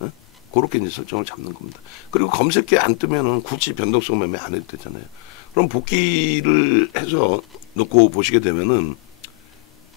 어? 그렇게 이제 설정을 잡는 겁니다. 그리고 검색기에 안 뜨면은 굳이 변동성 매매 안 해도 되잖아요. 그럼 복귀를 해서 놓고 보시게 되면은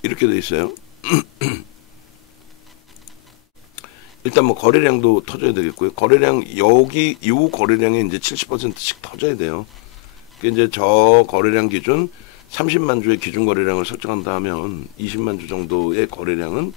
이렇게 돼 있어요. 일단 뭐 거래량도 터져야 되겠고요. 거래량 여기 요 거래량에 이제 70%씩 터져야 돼요. 그러니까 이제 저 거래량 기준 30만 주의 기준 거래량을 설정한다 하면 20만 주 정도의 거래량은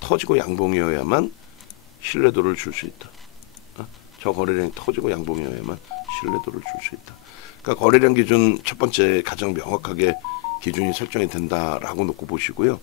터지고 양봉이어야만 신뢰도를 줄 수 있다. 저 거래량이 터지고 양봉이어야만 신뢰도를 줄 수 있다. 그러니까 거래량 기준 첫 번째 가장 명확하게 기준이 설정이 된다라고 놓고 보시고요.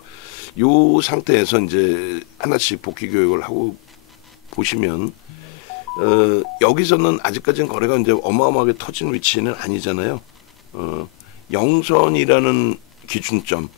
이 상태에서 이제 하나씩 복귀 교육을 하고 보시면 여기서는 아직까지는 거래가 이제 어마어마하게 터진 위치는 아니잖아요. 영선이라는 기준점,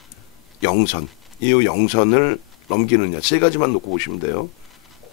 영선, 이 영선을 넘기느냐 세 가지만 놓고 보시면 돼요.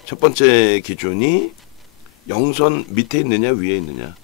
첫 번째 기준이 영선 밑에 있느냐 위에 있느냐,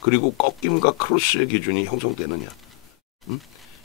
그리고 꺾임과 크로스의 기준이 형성되느냐.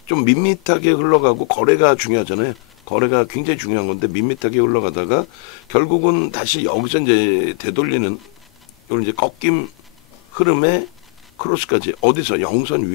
좀 밋밋하게 흘러가고 거래가 중요하잖아요. 거래가 굉장히 중요한 건데 밋밋하게 흘러가다가 결국은 다시 여기서 이제 되돌리는 이걸 이제 꺾임 흐름의 크로스까지 어디서 영선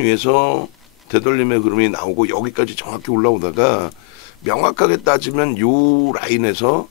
위에서 되돌림의 흐름이 나오고 여기까지 정확히 올라오다가 명확하게 따지면 요 라인에서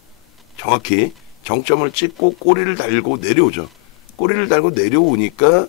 정확히 정점을 찍고 꼬리를 달고 내려오죠. 꼬리를 달고 내려오니까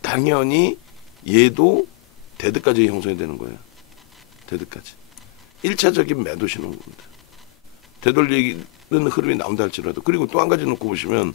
당연히 얘도 데드까지 형성이 되는 거예요. 데드까지. 1차적인 매도 신호인 겁니다. 되돌리는 흐름이 나온다 할지라도. 그리고 또 한 가지 놓고 보시면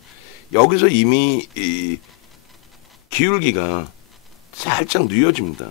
여기서 이미 이 기울기가 살짝 뉘어집니다.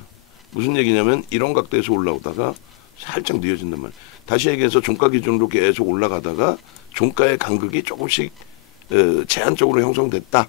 무슨 얘기냐면 이런 각도에서 올라오다가 살짝 뉘어진단 말이에요. 다시 얘기해서 종가 기준으로 계속 올라가다가 종가의 간극이 조금씩 제한적으로 형성됐다.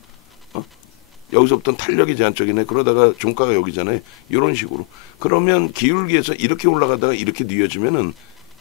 여기서부터는 탄력이 제한적이네. 그러다가 종가가 여기잖아요. 이런 식으로. 그러면 기울기에서 이렇게 올라가다가 이렇게 뉘어지면은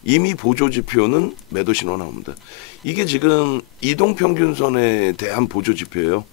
이미 보조 지표는 매도 신호 나옵니다. 이게 지금 이동평균선에 대한 보조 지표예요.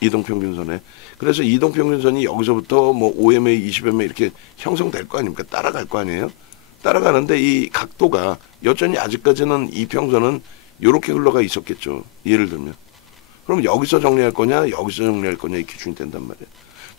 이동평균선에. 그래서 이동평균선이 여기서부터 뭐 5MA, 20MA 이렇게 형성될 거 아닙니까? 따라갈 거 아니에요? 따라가는데 이 각도가 여전히 아직까지는 이 평선은 이렇게 흘러가 있었겠죠. 예를 들면. 그럼 여기서 정리할 거냐, 여기서 정리할 거냐 이 기준이 된단 말이에요.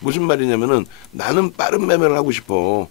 무슨 말이냐면은 나는 빠른 매매를 하고 싶어.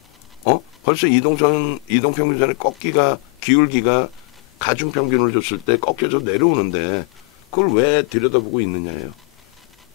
벌써 이동평균선의 꺾기가 기울기가 가중평균을 줬을 때 꺾여서 내려오는데 그걸 왜 들여다보고 있느냐예요.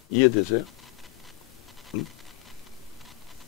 이해되세요?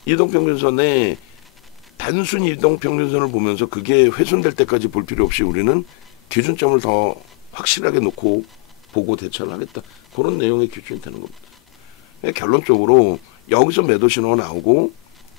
이동평균선에 단순 이동평균선을 보면서 그게 훼손될 때까지 볼 필요 없이 우리는 기준점을 더 확실하게 놓고 보고 대처를 하겠다. 그런 내용의 기준이 되는 겁니다. 결론적으로 여기서 매도 신호가 나오고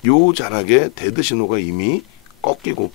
요 자락에 데드 신호가 이미 꺾이고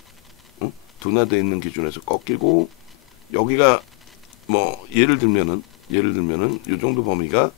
둔화되어 있는 기준에서 꺾이고 여기가 뭐 예를 들면은 요 정도 범위가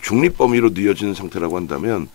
중립 범위로 뉘어지는 상태라고 한다면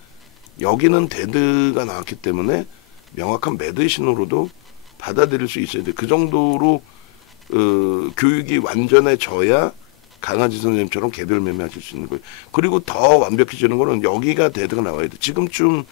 여기는 데드가 나왔기 때문에 명확한 매도의 신호로도 받아들일 수 있어야 돼. 그 정도로 교육이 완전해져야 강아지 선생님처럼 개별 매매하실 수 있는 거예요. 그리고 더 완벽해지는 거는 여기가 데드가 나와야 돼. 지금쯤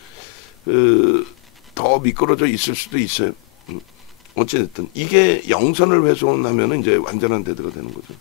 더 미끄러져 있을 수도 있어요. 어찌됐든 이게 영선을 훼손하면 이제 완전한 데드가 되는 거죠.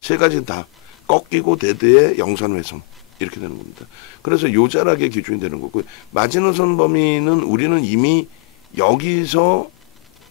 세 가지 다 꺾이고 데드의 영선 훼손 이렇게 되는 겁니다. 그래서 요 자락의 기준이 되는 거고 마지노선 범위는 우리는 이미 여기서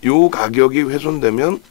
요 가격이 훼손되면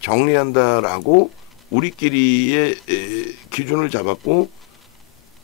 정리한다라고 우리끼리의 기준을 잡았고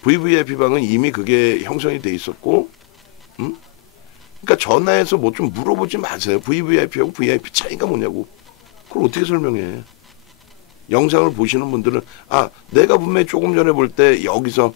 VVIP 방은 이미 그게 형성이 돼 있었고 그러니까 전화해서 뭐 좀 물어보지 마세요. VVIP하고 VIP 차이가 뭐냐고. 그걸 어떻게 설명해. 영상을 보시는 분들은 내가 분명히 조금 전에 볼 때 여기서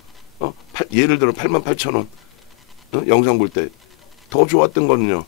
예를 들어 88,000원 영상 볼 때 더 좋았던 거는요.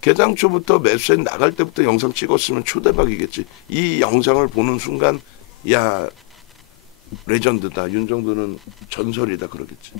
개장 초부터 매수에 나갈 때부터 영상 찍었으면 초대박이겠지. 이 영상을 보는 순간 야 레전드다. 윤정도는 전설이다 그러겠지.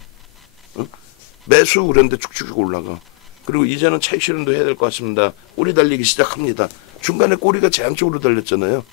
매수 그랬는데 쭉쭉 올라가. 그리고 이제는 차익 실현도 해야 될 것 같습니다. 꼬리 달리기 시작합니다. 중간에 꼬리가 제한적으로 달렸잖아요.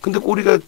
근데 꼬리가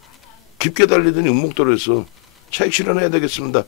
깊게 달리더니 음목돌에서 차익 실현해야 되겠습니다.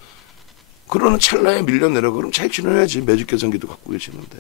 그러는 찰나에 밀려내려. 그럼 차익 실현해야지. 매직 계산기도 갖고 계시는데.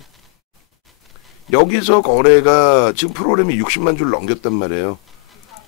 여기서 거래가 지금 프로그램이 60만 줄 넘겼단 말이에요.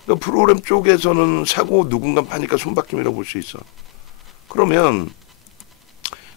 그러니까 프로그램 쪽에서는 사고 누군가 파니까 손바뀜이라고 볼 수 있어. 그러면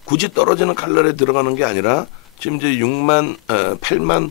굳이 떨어지는 칼날에 들어가는 게 아니라 지금 이제 8만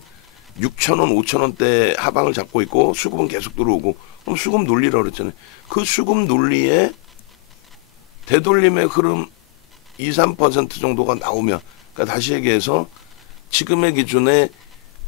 6,000원, 5,000원대 하방을 잡고 있고 수급은 계속 들어오고, 그럼 수급 논리라고 그랬잖아요. 그 수급 논리에 되돌림의 흐름 2, 3% 정도가 나오면, 그러니까 다시 얘기해서 지금의 기준에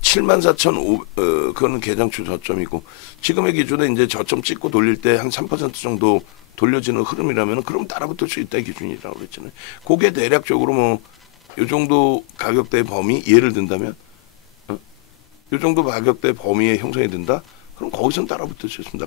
74,500, 그거는 개장초 저점이고, 지금의 기준에 이제 저점 찍고 돌릴 때 한 3% 정도 돌려지는 흐름이라면, 그럼 따라붙을 수 있다 기준이라고 그랬잖아요. 그게 대략적으로 뭐, 요 정도 가격대 범위, 예를 든다면, 요 정도 가격대 범위에 형성이 된다? 그럼 거기선 따라붙을 수 있습니다.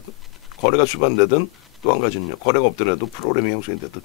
거래가 수반되든, 또 한 가지는요, 거래가 없더라도 프로그램이 형성이 되든,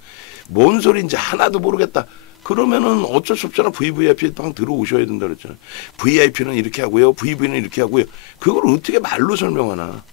뭔 소리인지 하나도 모르겠다. 그러면은 어쩔 수 없잖아. VVIP 방 들어오셔야 된다 그랬잖아요. VIP는 이렇게 하고요. VV는 이렇게 하고요. 그걸 어떻게 말로 설명하나.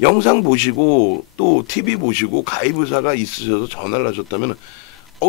영상 보시고 또 TV 보시고 가입의사가 있으셔서 전화를 하셨다면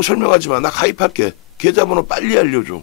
설명하지 마. 나 가입할게. 계좌번호 빨리 알려줘.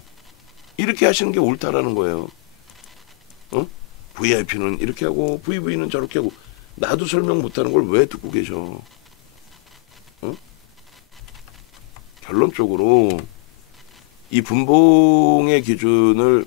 이렇게 하시는 게 옳다라는 거예요. VIP는 이렇게 하고 VV는 저렇게 하고 나도 설명 못하는 걸 왜 듣고 계셔. 결론적으로 이 분봉의 기준을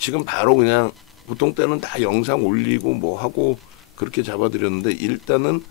지금 바로 그냥 보통 때는 다 영상 올리고 뭐 하고 그렇게 잡아드렸는데 일단은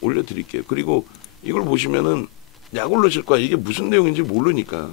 올려드릴게요. 그리고 이걸 보시면은 약 올르실 거야. 이게 무슨 내용인지 모르니까.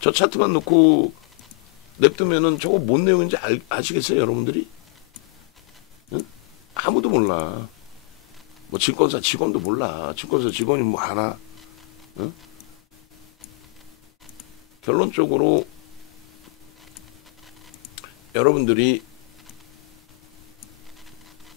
저 차트만 놓고 냅두면은 저거 뭔 내용인지 아시겠어요, 여러분들이? 아무도 몰라. 뭐 증권사 직원도 몰라. 증권사 직원이 뭐 하나? 결론적으로 여러분들이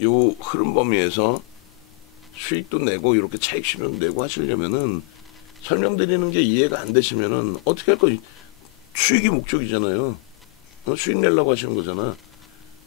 요 흐름 범위에서 수익도 내고 이렇게 차익 실현도 내고 하시려면은 설명드리는 게 이해가 안 되시면은 어떻게 할 거예요? 수익이 목적이잖아요. 수익 내려고 하시는 거잖아.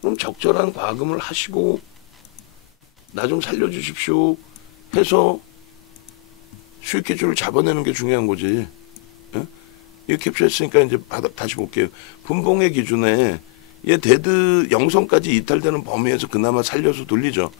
그럼 적절한 과금을 하시고 나 좀 살려주십시오 해서 수익 기준을 잡아내는 게 중요한 거지. 이거 캡처했으니까 이제 다시 볼게요. 분봉의 기준에 얘 데드 영성까지 이탈되는 범위에서 그나마 살려서 돌리죠.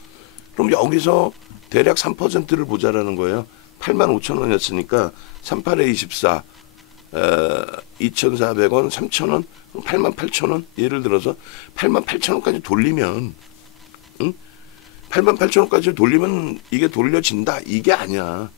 그럼 여기서 대략 3%를 보자라는 거예요. 85,000원이었으니까 38에 24, 2,400원, 3,000원, 88,000원 예를 들어서 88,000원까지 돌리면 88,000원까지 돌리면 이게 돌려진다. 이게 아니야.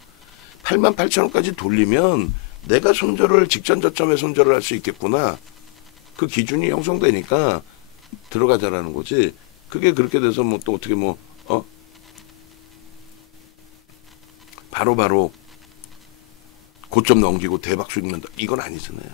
88,000원까지 돌리면 내가 손절을 직전 저점에 손절을 할 수 있겠구나. 그 기준이 형성되니까 들어가자라는 거지. 그게 그렇게 돼서 뭐 또 어떻게 뭐 바로바로 고점 넘기고 대박 수익 난다. 이건 아니잖아요.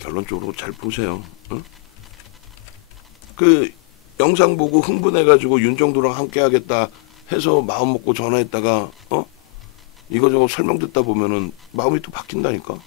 결론적으로 잘 보세요. 그 영상 보고 흥분해가지고 윤정도랑 함께 하겠다 해서 마음 먹고 전화했다가 이거저거 설명 듣다 보면은 마음이 또 바뀐다니까.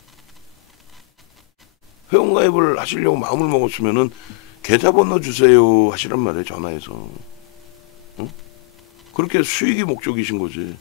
회원가입을 하시려고 마음을 먹었으면은 계좌번호 주세요 하시란 말이에요. 전화해서. 그렇게 수익이 목적이신 거지.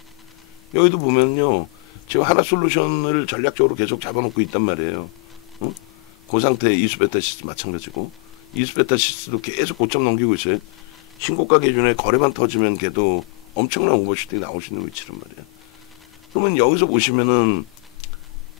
여기도 보면요. 지금 하나솔루션을 전략적으로 계속 잡아놓고 있단 말이에요. 그 상태 이수베타시스 마찬가지고. 이수베타시스도 계속 고점 넘기고 있어요. 신고가 기준에 거래만 터지면 걔도 엄청난 오버슈팅이 나올 수 있는 위치란 말이에요. 그러면 여기서 보시면은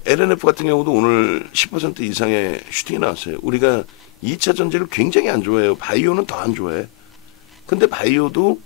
LNF 같은 경우도 오늘 10% 이상의 슈팅이 나왔어요. 우리가 2차 전지를 굉장히 안 좋아해요. 바이오는 더 안 좋아해. 근데 바이오도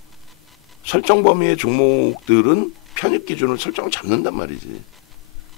설정 범위의 종목들은 편입 기준을 설정을 잡는단 말이지.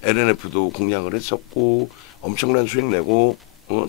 LNF도 공략을 했었고 엄청난 수익 내고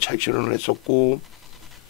차익 실현을 했었고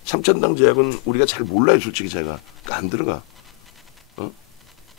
3천당 제약은 우리가 잘 몰라요. 솔직히 제가. 그러니까 안 들어가.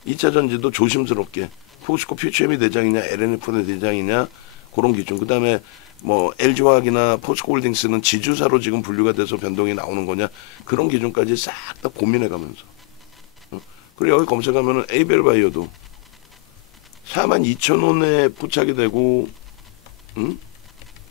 2차 전지도 조심스럽게 포스코 퓨처엠이 대장이냐 LNF는 대장이냐 그런 기준. 그 다음에 뭐 LG화학이나 포스코홀딩스는 지주사로 지금 분류가 돼서 변동이 나오는 거냐 그런 기준까지 싹 다 고민해가면서. 그리고 여기 검색하면은 에이벨바이오도 42,000원에 포착이 되고,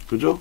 그죠?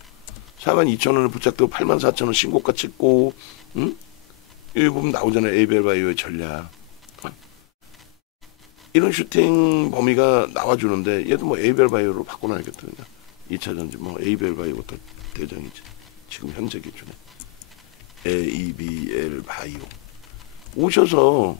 42,000원에 포착되고 84,000원 신고가 찍고, 여기 보면 나오잖아요. 에이벨바이오의 전략. 이런 슈팅 범위가 나와주는데 얘도 뭐 에이벨바이오로 바꿔놔야겠다. 그냥 2차 전지 뭐 에이벨바이오부터 대장이지. 지금 현재 기준에. ABL바이오. 오셔서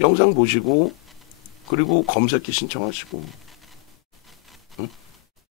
영상 보시고 그리고 검색기 신청하시고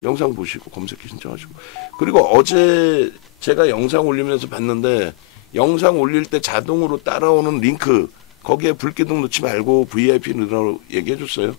영상 보시고 검색기 신청하시고. 그리고 어제 제가 영상 올리면서 봤는데 영상 올릴 때 자동으로 따라오는 링크 거기에 불기둥 넣지 말고 VIP 넣으라고 얘기해 줬어요.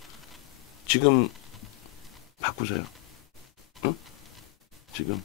지금 바꾸세요. 응? 지금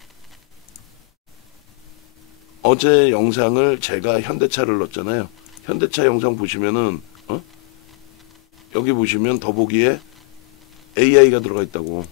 어제 영상을 제가 현대차를 넣었잖아요. 현대차 영상 보시면은 여기 보시면 더보기에 AI가 들어가 있다고.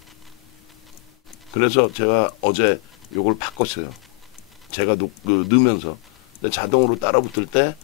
그래서 제가 어제 요걸 바꿨어요. 제가 넣으면서. 근데 자동으로 따라붙을 때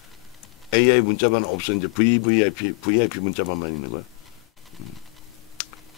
AI 문자반 없어. 이제 VIP 문자반만 있는 거야.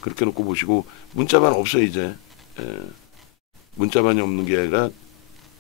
그렇게 놓고 보시고 문자반 없어 이제. 문자반이 없는 게 아니라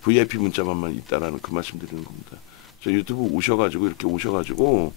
VIP 문자반만 있다라는 그 말씀 드리는 겁니다. 그래서 유튜브 오셔가지고 이렇게 오셔가지고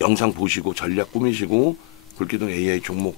영상 보시고 전략 꾸미시고 불기둥 AI 종목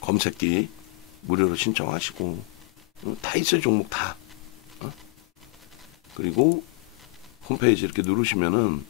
검색기 무료로 신청하시고 다 있어요. 종목 다. 그리고 홈페이지 이렇게 누르시면은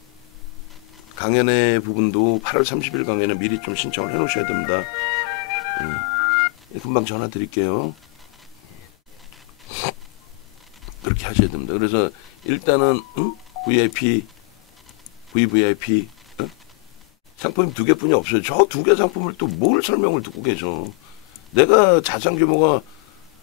강연회 부분도 8월 30일 강연에 미리 좀 신청을 해 놓으셔야 됩니다. 금방 전화 드릴게요. 그렇게 하셔야 됩니다. 그래서 일단은 VIP, VVIP 상품이 2개뿐이 없어요. 저 2개 상품을 또 뭘 설명을 듣고 계셔. 내가 자산 규모가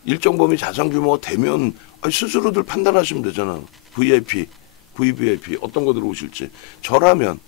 일정 범위 자산 규모가 되면 스스로들 판단하시면 되잖아. VIP, VVIP 어떤 거 들어오실지. 저라면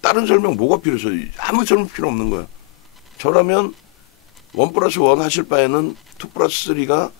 다른 설명 뭐가 필요해서 아무 설명 필요 없는 거야. 저라면 1+1 하실 바에는 2+3가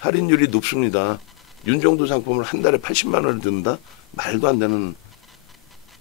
할인율이 높습니다. 윤정도 상품을 한 달에 80만 원을 든다? 말도 안 되는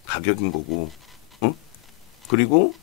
가격인 거고. 그리고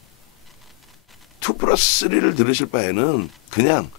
2+3를 들으실 바에는 그냥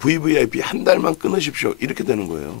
VVIP 한 달만 끊으십시오. 이렇게 되는 거예요.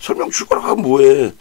설명 추가로 하면 뭐해.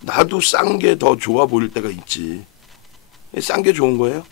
나도 싼 게 더 좋아 보일 때가 있지. 싼 게 좋은 거예요?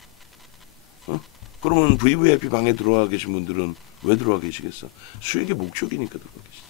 그러면 VVIP 방에 들어와 계신 분들은 왜 들어와 계시겠어? 수익이 목적이니까 들어와 계시지.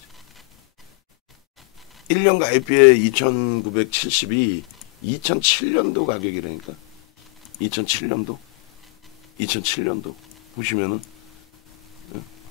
1년 가입비에 2,970이 2007년도 가격이라니까. 2007년도 보시면은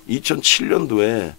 2007년도에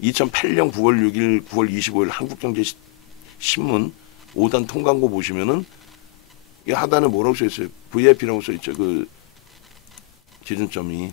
2008년 9월 6일 9월 25일 한국경제신문 5단 통광고 보시면은 이 하단에 뭐라고 써 있어요? VIP라고 써 있죠. 그 기준점이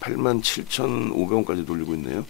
87,500원까지 돌리고 있네요.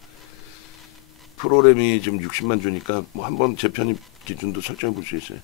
프로그램이 지금 60만 주니까 뭐 한번 재편입 기준도 설정해 볼 수 있어요.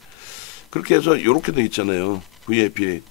그렇게 해서 이렇게 돼 있잖아요. VIP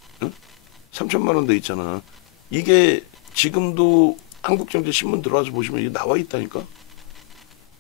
3천만 원 돼 있잖아. 이게 지금도 한국경제신문 들어와서 보시면 이게 나와 있다니까.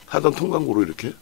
하단 통광고로 이렇게.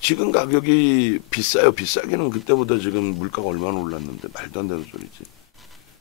지금 가격이 비싸요. 비싸기는 그때보다 지금 물가가 얼마나 올랐는데 말도 안 되는 소리지.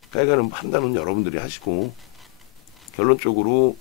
그러니까 판단은 여러분들이 하시고 결론적으로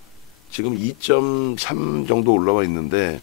지금 2.3 정도 올라와 있는데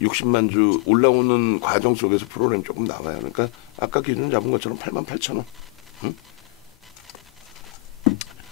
60만 주 올라오는 과정 속에서 프로그램 조금 나와요. 그러니까 아까 기준 잡은 것처럼 88,000원.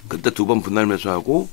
그때 2번 분할 매수하고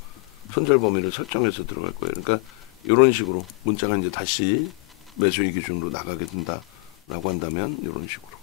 손절 범위를 설정해서 들어갈 거예요. 그러니까 이런 식으로 문자가 이제 다시 매수의 기준으로 나가게 된다라고 한다면 이런 식으로.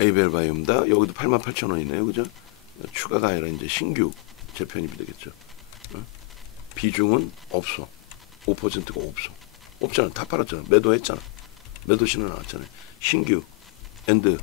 에이벨바이오입니다. 여기도 88,000원이네요. 그죠? 추가가 아니라 이제 신규 재편입이 되겠죠. 비중은 없어. 5%가 없어. 없잖아. 다 팔았잖아. 매도했잖아. 매도 신호 나왔잖아요. 신규 앤드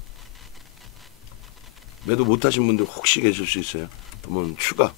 매도 못하신 분들 혹시 계실 수 있어요. 그러면 추가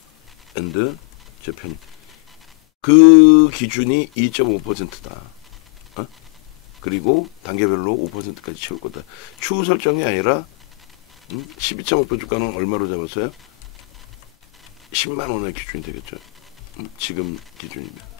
앤드 재편입. 그 기준이 2.5%다. 그리고 단계별로 5%까지 채울 거다. 추후 설정이 아니라 12.5% 주가는 얼마로 잡았어요? 10만 원의 기준이 되겠죠. 지금 기준이면.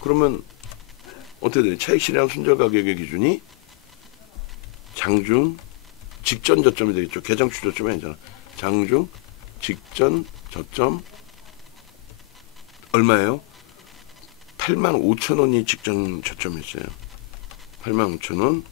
그러면 어떻게 돼요? 차익 실현 손절 가격의 기준이 장중 직전 저점이 되겠죠. 개장추 저점이 아니잖아. 장중 직전 저점 얼마예요? 85,000원이 직전 저점이었어요. 85,000원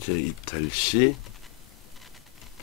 제2탈시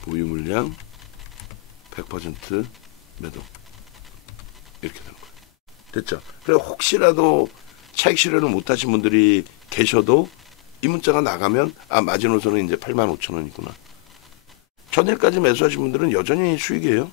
보유 물량 100% 매도. 이렇게 되는 거예요. 됐죠? 그래 혹시라도 차익 실현을 못하신 분들이 계셔도 이 문자가 나가면 마지노선은 이제 85,000원이구나. 전일까지 매수하신 분들은 여전히 수익이에요.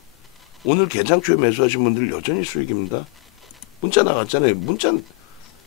오늘 개장 초에 매수하신 분들 여전히 수익입니다. 문자 나갔잖아요. 문자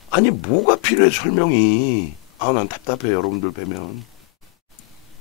아니 뭐가 필요해 설명이. 난 답답해 여러분들 뵈면.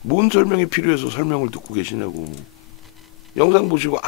뭔 설명이 필요해서 설명을 듣고 계시냐고. 영상 보시고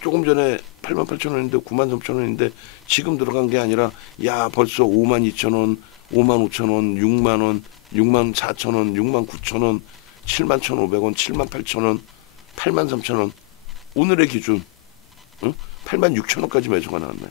조금 전에 88,000원인데 93,000원인데 지금 들어간 게 아니라 야 벌써 52,000원, 55,000원, 6만원, 64,000원, 69,000원, 71,500원, 78,000원, 83,000원 오늘의 기준 86,000원까지 매수가 나왔네.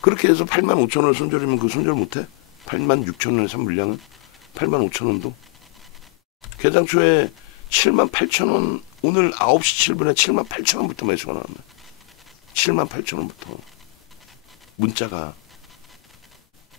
그렇게 해서 85,000원을 손절이면 그 손절 못해? 86,000원의 산 물량은 85,000원도 개장 초에 78,000원 오늘 9시 7분에 78,000원부터 매수가 나왔네. 78,000원부터 문자가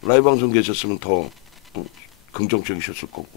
라이브 방송 계셨으면 더 긍정적이셨을 거고.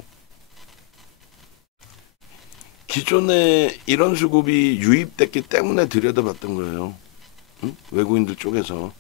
기존에 이런 수급이 유입됐기 때문에 들여다봤던 거예요. 외국인들 쪽에서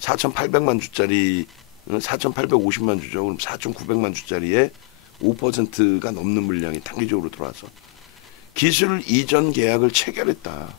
4,800만 주짜리 4,850만 주죠. 그럼 4,900만 주짜리에 5%가 넘는 물량이 단기적으로 들어와서 기술 이전 계약을 체결했다.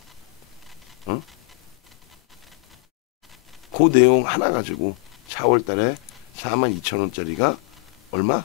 그 내용 하나 가지고 4월 달에 42,000원짜리가 얼마?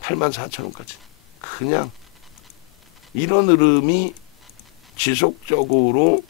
84,000원까지. 그냥 이런 흐름이 지속적으로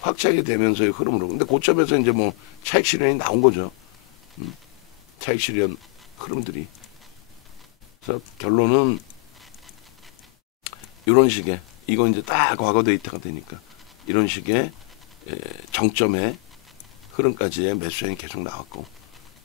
확장이 되면서의 흐름으로. 근데 고점에서 이제 뭐 차익 실현이 나온 거죠. 차익 실현 흐름들이. 그래서 결론은 이런 식의 이건 이제 딱 과거 데이터가 되니까 이런 식의 정점의 흐름까지의 매수량이 계속 나왔고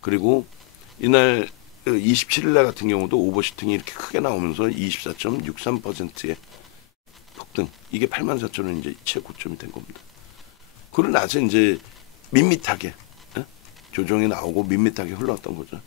그리고 이날 27일 날 같은 경우도 오버슈팅이 이렇게 크게 나오면서 24.63%의 폭등. 이게 84,000원 이제 최고점이 된 겁니다. 그러고 나서 이제 밋밋하게 조정이 나오고 밋밋하게 흘러왔던 거죠.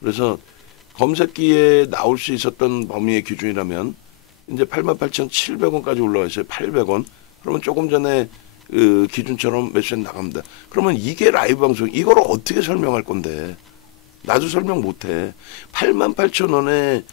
그래서 검색기에 나올 수 있었던 범위의 기준이라면 이제 88,700원까지 올라왔어요. 800원. 그러면 조금 전에 기준처럼 매수해 나갑니다. 그러면 이게 라이브 방송 이걸 어떻게 설명할 건데? 나도 설명 못해. 88,000원에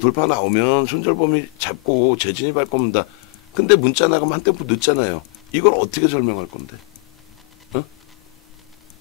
돌파 나오면 손절 범위 잡고 재진입할 겁니다. 근데 문자 나가면 한 템포 늦잖아요. 이걸 어떻게 설명할 건데?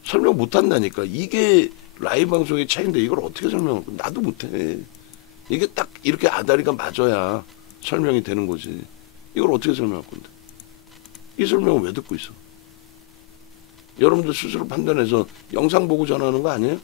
설명 못한다니까. 이게 라이브 방송의 차이인데 이걸 어떻게 설명할 건데? 나도 못해. 이게 딱 이렇게 아다리가 맞아야 설명이 되는 거지. 이걸 어떻게 설명할 건데? 이 설명을 왜 듣고 있어? 여러분들 스스로 판단해서 영상 보고 전화하는 거 아니에요?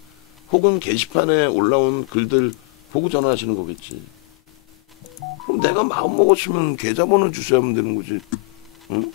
혹은 게시판에 올라온 글들 보고 전화하시는 거겠지. 그럼 내가 마음 먹었으면 계좌번호 주셔야 하면 되는 거지. 응?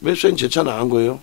매수인 제 차 나간 거예요.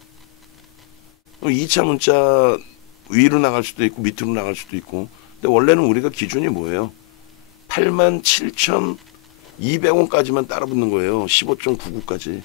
2차 문자 위로 나갈 수도 있고 밑으로 나갈 수도 있고. 근데 원래는 우리가 기준이 뭐예요? 87,200원까지만 따라붙는 거예요. 15.99까지.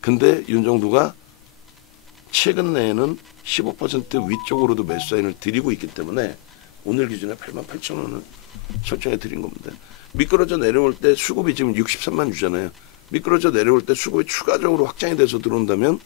근데 윤정두가 최근 내에는 15% 위쪽으로도 매수 사인을 드리고 있기 때문에 오늘 기준에 88,000원을 설정해 드린 겁니다. 미끄러져 내려올 때 수급이 지금 63만 주잖아요. 미끄러져 내려올 때 수급이 추가적으로 확장이 돼서 들어온다면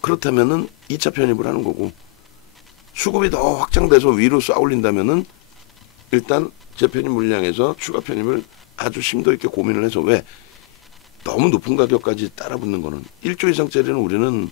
그렇다면은 2차 편입을 하는 거고 수급이 더 확장돼서 위로 쏘아 올린다면은 일단 재편입 물량에서 추가 편입을 아주 심도 있게 고민을 해서 왜 너무 높은 가격까지 따라붙는 거는 1조 이상짜리는 우리는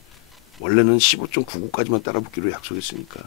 원래는 15.99까지만 따라붙기로 약속했으니까.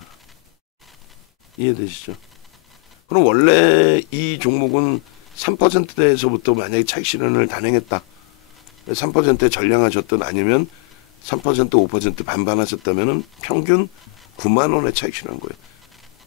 이해되시죠? 그럼 원래 이 종목은 3%대에서부터 만약에 차익 실현을 단행했다. 3%에 전량하셨든 아니면 3% 5% 반반 하셨다면은 평균 9만 원의 차익 실현한 거예요.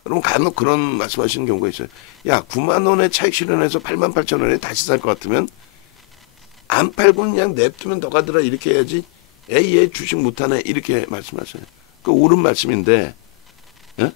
그럼 간혹 그런 말씀하시는 경우가 있어요. 야 9만 원의 차익 실현해서 88,000원에 다시 살 것 같으면 안 팔고 그냥 냅두면 더 가더라 이렇게 해야지. 에이 얘 주식 못하네 이렇게 말씀하세요. 그 옳은 말씀인데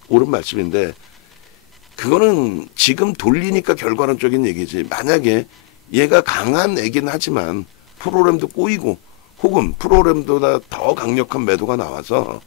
옳은 말씀인데 그거는 지금 돌리니까 결과론적인 얘기지. 만약에 얘가 강한 애긴 하지만 프로그램도 꼬이고 혹은 프로그램보다 더 강력한 매도가 나와서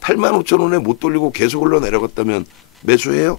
85,000원에 못 돌리고 계속 흘러내려갔다면 매수해요?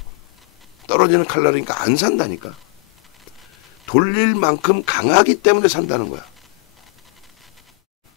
떨어지는 칼날이니까 안 산다니까. 돌릴 만큼 강하기 때문에 산다는 거야.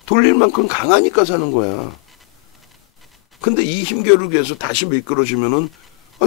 돌릴 만큼 강하니까 사는 거야. 근데 이 힘겨루기에서 다시 미끄러지면은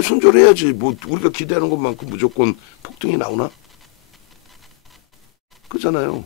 손절해야지. 뭐 우리가 기대하는 것만큼 무조건 폭등이 나오나? 그잖아요.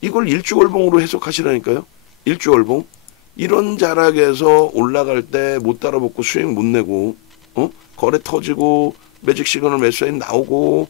이걸 일주월봉으로 해석하시라니까요. 일주월봉. 이런 자락에서 올라갈 때 못 따라붙고 수익 못 내고 거래 터지고 매직 시그널 매수인 나오고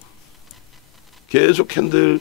계속 캔들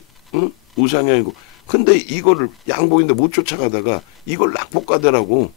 우상향이고. 근데 이거를 양봉인데 못 쫓아가다가 이걸 낙폭과대라고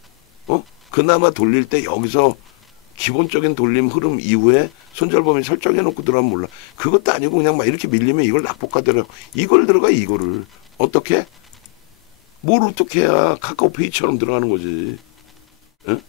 그나마 돌릴 때 여기서 기본적인 돌림 흐름 이후에 손절범위 설정해놓고 들어가면 몰라. 그것도 아니고 그냥 막 이렇게 밀리면 이걸 낙폭과대라고. 이걸 들어가 이거를. 어떻게? 뭘 어떻게 해야 카카오페이처럼 들어가는 거지. 응?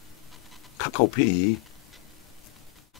카카오페이.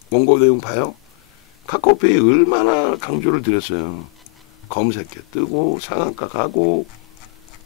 원고 내용 봐요. 카카오페이 얼마나 강조를 드렸어요. 검색해 뜨고 상한가 가고.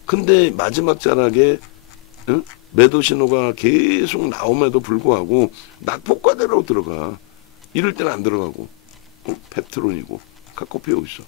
근데 마지막 자락에 매도 신호가 계속 나옴에도 불구하고 낙폭과대로 들어가. 이럴 때는 안 들어가고. 페트론이고. 카카오페이 어디 있어?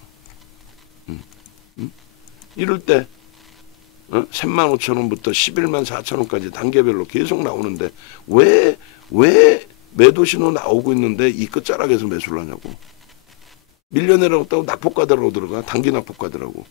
이럴 때 35,000원부터 114,000원까지 단계별로 계속 나오는데 왜 매도 신호 나오고 있는데 이 끝자락에서 매수를 하냐고. 밀려내라고 낙폭과대라고 들어가. 단기 낙폭과대라고.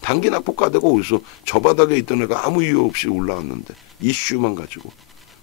단기 낙폭과대가 어디서 저 바닥에 있던 애가 아무 이유 없이 올라왔는데 이슈만 가지고.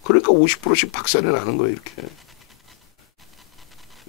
그러니까 50%씩 박살이 나는 거예요. 이렇게.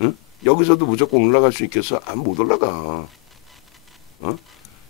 응? 여기서도 무조건 올라갈 수 있겠어? 못 올라가.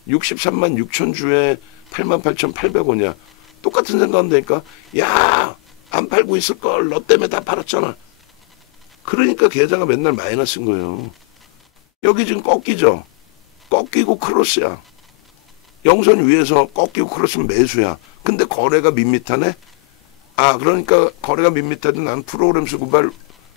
63만 6천 주에 88,800원이야. 똑같은 생각한다니까. 야, 안 팔고 있을걸. 너 때문에 다 팔았잖아. 그러니까 계좌가 맨날 마이너스인 거예요. 여기 지금 꺾이죠. 꺾이고 크로스야. 영선 위에서 꺾이고 크로스는 매수야. 근데 거래가 밋밋하네. 그러니까 거래가 밋밋하도 난 프로그램 수급을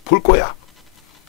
볼 거야.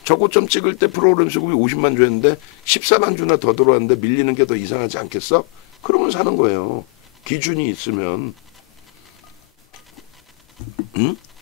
저고점 찍을 때 프로그램 수급이 50만 주였는데 14만 주나 더 들어왔는데 밀리는 게 더 이상하지 않겠어? 그러면 사는 거예요. 기준이 있으면.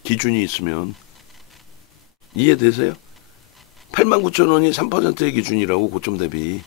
기준이 있으면. 이해되세요? 89,000원이 3%의 기준이라고. 고점 대비.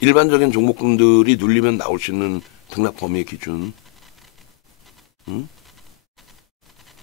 일반적인 종목군들이 눌리면 나올 수 있는 등락 범위의 기준.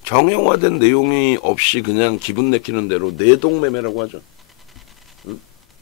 정형화된 내용이 없이 그냥 기분 내키는 대로 내동매매라고 하죠.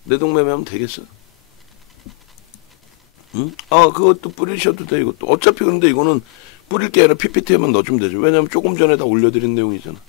내동매매하면 되겠어. 그것도 뿌리셔도 돼. 이것도 어차피. 근데 이거는 뿌릴 게 아니라 PPT에만 넣어주면 되죠. 왜냐하면 조금 전에 다 올려드린 내용이잖아.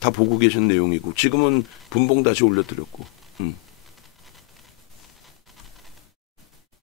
다 보고 계신 내용이고 지금은 분봉 다시 올려드렸고.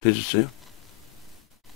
되셨어요?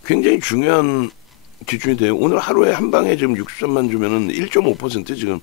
굉장히 중요한 기준이 돼요. 오늘 하루에 한 방에 지금 63만 주면은 1.5% 지금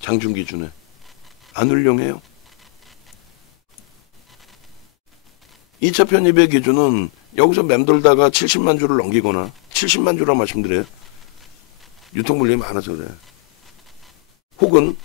장중 기준에 안 훌륭해요. 2차 편입의 기준은 여기서 맴돌다가 70만 주를 넘기거나 70만 주라 말씀드려요. 유통물량이 많아서 그래. 혹은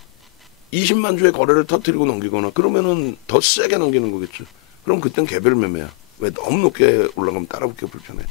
20만 주의 거래를 터뜨리고 넘기거나 그러면은 더 세게 넘기는 거겠죠. 그럼 그땐 개별 매매야. 왜 너무 높게 올라가면 따라붙기 불편해.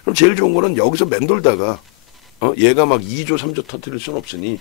그럼 제일 좋은 거는 여기서 맴돌다가 얘가 막 2조 3조 터뜨릴 수는 없으니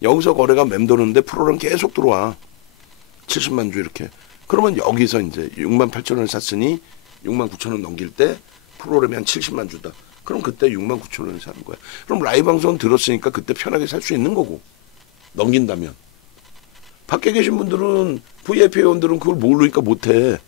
여기서 거래가 맴도는데 프로는 계속 들어와. 70만 주 이렇게. 그러면 여기서 이제 68,000원을 샀으니 69,000원 넘길 때 프로그램이 한 70만 주다. 그럼 그때 69,000원을 사는 거야. 그럼 라이브 방송 들었으니까 그때 편하게 살 수 있는 거고. 넘긴다면. 밖에 계신 분들은 VIP 회원들은 그걸 모르니까 못해.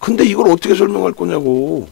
근데 이걸 어떻게 설명할 거냐고.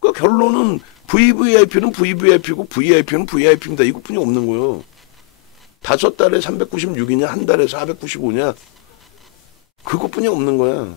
그 결론은 VVIP는 VVIP고 VIP는 VIP입니다. 이것뿐이 없는 거예요. 5달에 396이냐 한 달에 495냐 그것뿐이 없는 거야.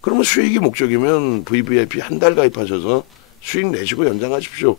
그러면 수익이 목적이면 VVIP 한 달 가입하셔서 수익 내시고 연장하십시오.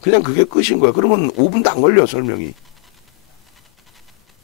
그냥 그게 끝인 거야. 그러면 5분도 안 걸려 설명이.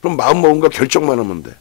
그럼 마음 먹은 거 결정만 하면 돼.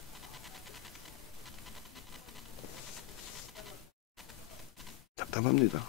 답답합니다.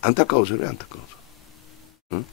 안타까워서 그래. 안타까워서. 응?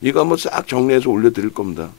이거 한번 싹 정리해서 올려드릴 겁니다.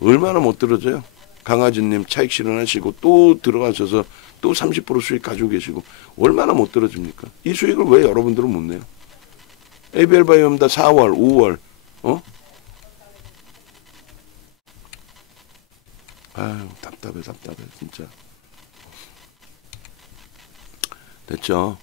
얼마나 못 들어져요. 강아지님 차익 실현하시고 또 들어가셔서 또 30% 수익 가지고 계시고 얼마나 못 들어집니까? 이 수익을 왜 여러분들은 못 내요? ABL 바이오입니다. 4월, 5월. 아유 답답해 진짜. 됐죠.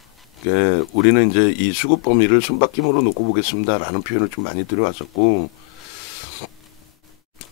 우리는 이제 이 수급 범위를 손바뀜으로 놓고 보겠습니다라는 표현을 좀 많이 들어왔었고,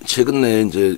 최근에 이제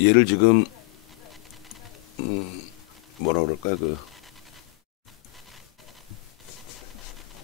얘를 지금 뭐라 그럴까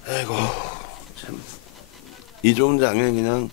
아이고 참 이 좋은 장에 그냥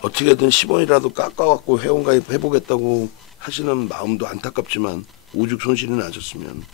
어떻게든 10원이라도 깎아갖고 회원가입 해보겠다고 하시는 마음도 안타깝지만 오죽 손실이 나셨으면.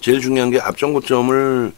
제일 중요한 게 앞전 고점을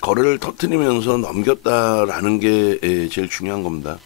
거래를 터트리면서 넘겼다라는 게 제일 중요한 겁니다.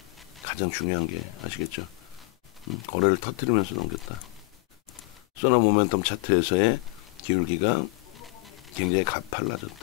가장 중요한 게 아시겠죠? 거래를 터트리면서 넘겼다. 소나 모멘텀 차트에서의 기울기가 굉장히 가팔라졌다.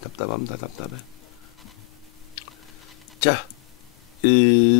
답답합니다. 답답해. 자,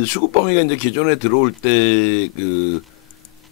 수급 범위가 이제 기존에 들어올 때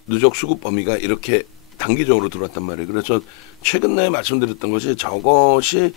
누적 수급 범위가 이렇게 단기적으로 들어왔단 말이에요. 그래서 최근에 말씀드렸던 것이 저것이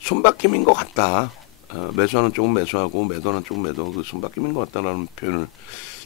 손바뀜인 것 같다. 매수하는 쪽은 매수하고 매도하는 쪽은 매도하고 그 손바뀜인 것 같다라는 표현을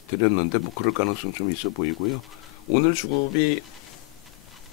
드렸는데 뭐 그럴 가능성 좀 있어 보이고요. 오늘 수급이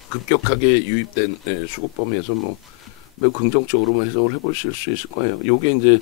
급격하게 유입된 수급 범위에서 뭐 매우 긍정적으로 해석을 해보실 수 있을 거예요. 요게 이제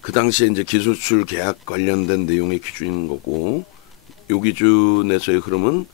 그 당시에 이제 기술출 계약 관련된 내용의 기준인 거고, 요 기준에서의 흐름은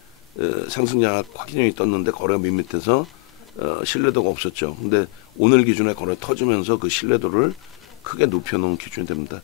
상승장 확인형이 떴는데 거래가 밋밋해서 신뢰도가 없었죠. 근데 오늘 기준에 거래 터지면서 그 신뢰도를 크게 높여놓은 기준이 됩니다.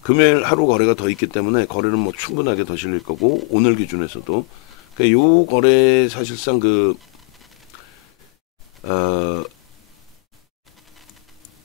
금요일 하루 거래가 더 있기 때문에 거래는 뭐 충분하게 더 실릴 거고, 오늘 기준에서도 그러니까 요 거래 사실상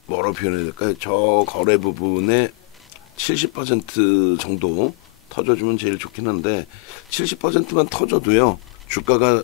뭐라고 표현해야 될까요? 저 거래 부분의 70% 정도 터져주면 제일 좋긴 한데 70%만 터져도요, 주가가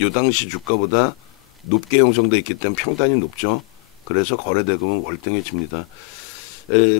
요 당시 주가보다 높게 형성돼 있기 때문에 평단이 높죠. 그래서 거래 대금은 월등해집니다.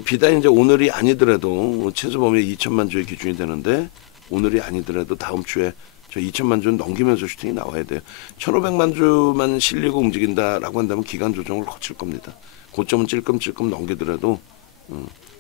비단 이제 오늘이 아니더라도 최소 범위 2천만 주의 기준이 되는데, 오늘이 아니더라도 다음 주에 저 2천만 주는 넘기면서 슈팅이 나와야 돼요. 1,500만 주만 실리고 움직인다라고 한다면 기간 조정을 거칠 겁니다. 고점은 찔끔찔끔 넘기더라도.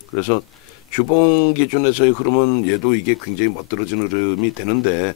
그래서 주봉 기준에서의 흐름은 얘도 이게 굉장히 멋들어지는 흐름이 되는데,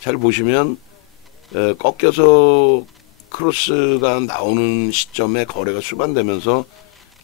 잘 보시면 꺾여서 크로스가 나오는 시점에 거래가 수반되면서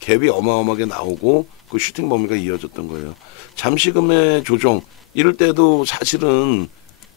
갭이 어마어마하게 나오고 그 슈팅 범위가 이어졌던 거예요. 잠시금의 조정 이럴 때도 사실은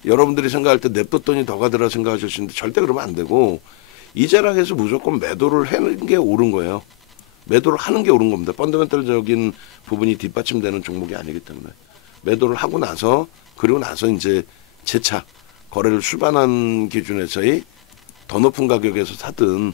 여러분들이 생각할 때 냅뒀더니 더 가더라 생각하실 수 있는데 절대 그러면 안 되고, 이 자락에서 무조건 매도를 하는 게 옳은 거예요. 매도를 하는 게 옳은 겁니다. 펀더멘털적인 부분이 뒷받침되는 종목이 아니기 때문에 매도를 하고 나서, 그리고 나서 이제 재차 거래를 수반한 기준에서의 더 높은 가격에서 사든,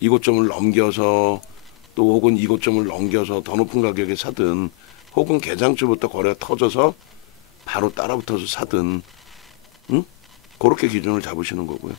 이 고점을 넘겨서 또 혹은 이 고점을 넘겨서 더 높은 가격에 사든, 혹은 개장주부터 거래가 터져서 바로 따라붙어서 사든, 그렇게 기준을 잡으시는 거고요.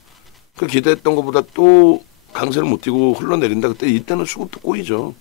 그 기대했던 것보다 또 강세를 못 띄고 흘러내린다. 그때 이때는 수급도 꼬이죠.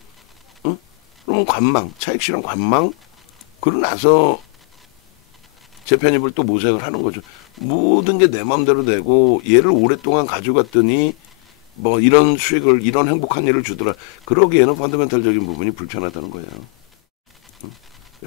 그러면 관망, 차익 실현 관망, 그러고 나서 재편입을 또 모색을 하는 거죠. 모든 게 내 마음대로 되고 얘를 오랫동안 가져갔더니 뭐 이런 수익을, 이런 행복한 일을 주더라. 그러기에는 펀더멘털적인 부분이 불편하다는 거예요.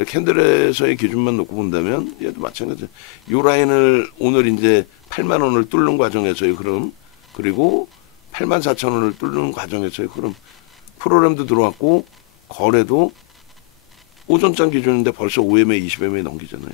캔들에서의 기준만 놓고 본다면 얘도 마찬가지예요. 요 라인을 오늘 이제 8만 원을 뚫는 과정에서의 흐름, 그리고 8만 4천 원을 뚫는 과정에서의 흐름, 프로그램도 들어왔고 거래도 오전장 기준인데 벌써 5MA, 20MA 넘기잖아요.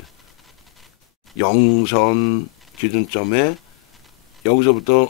영선 기준점에 여기서부터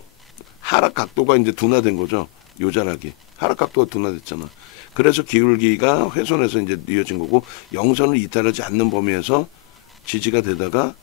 하락 각도가 이제 둔화된 거죠. 요 자락이 하락 각도가 둔화됐잖아. 그래서 기울기가 훼손해서 이제 이어진 거고, 영선을 이탈하지 않는 범위에서 지지가 되다가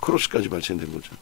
크로스까지 발생된 거죠.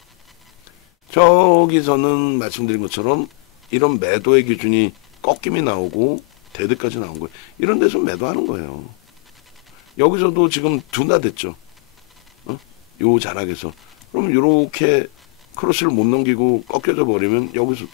저기서는 말씀드린 것처럼 이런 매도의 기준이 꺾임이 나오고 데드까지 나온 거예요. 이런 데서 매도하는 거예요. 여기서도 지금 둔화됐죠. 요 자락에서. 그럼 이렇게 크로스를 못 넘기고 꺾여져 버리면 여기서도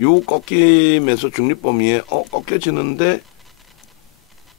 요 꺾임에서 중립범위에 꺾여지는데,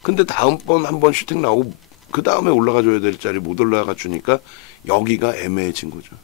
근데 다음번 한번 슈팅 나오고 그 다음에 올라가줘야 될 자리 못 올라가 주니까 여기가 애매해진 거죠.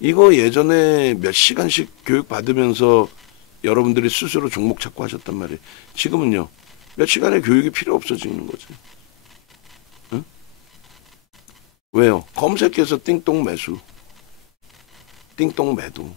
이거 예전에 몇 시간씩 교육 받으면서 여러분들이 스스로 종목 찾고 하셨단 말이에요. 지금은요, 몇 시간의 교육이 필요 없어지는 거죠. 응? 왜요? 검색해서 띵동 매수, 띵동 매도,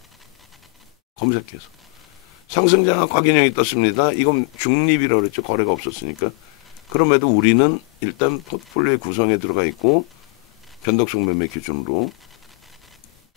검색해서. 상승장악 확인형이 떴습니다. 이건 중립이라고 그랬죠. 거래가 없었으니까. 그럼에도 우리는 일단 포트폴리오의 구성에 들어가 있고 변동성 매매 기준으로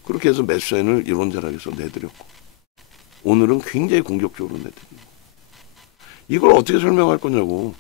그렇게 해서 매수사인을 이런 자락에서 내드렸고, 오늘은 굉장히 공격적으로 내드립니다. 이걸 어떻게 설명할 거냐고.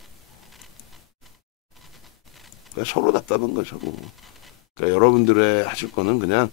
그러니까 서로 답답한 거죠. 그러니까 여러분들의 하실 거는 그냥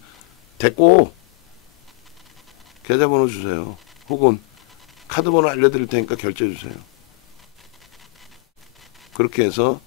됐고 계좌번호 주세요. 혹은 카드번호 알려드릴 테니까 결제해 주세요. 그렇게 해서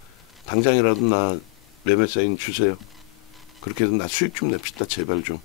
당장이라도 나 매매 사인 주세요. 그렇게 해서 나 수익 좀 냅시다. 제발 좀.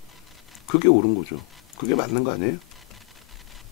그게 옳은 거죠. 그게 맞는 거 아니에요?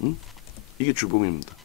응? 이게 주봉입니다.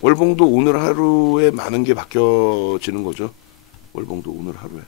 월봉도 오늘 하루에 많은 게 바뀌어지는 거죠. 월봉도 오늘 하루에.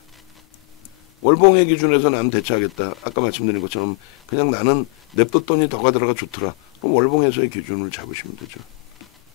월봉의 기준에서 나는 대처하겠다. 아까 말씀드린 것처럼 그냥 나는 냅뒀더니 더 가더라가 좋더라. 그럼 월봉에서의 기준을 잡으시면 되죠.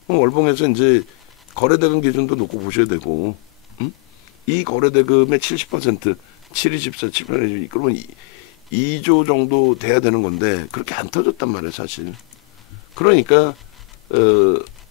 그럼 월봉에서 이제 거래대금 기준도 놓고 보셔야 되고, 응? 이 거래대금의 70%, 724, 782, 그러면 2조 정도 돼야 되는 건데 그렇게 안 터졌단 말이에요, 사실. 그러니까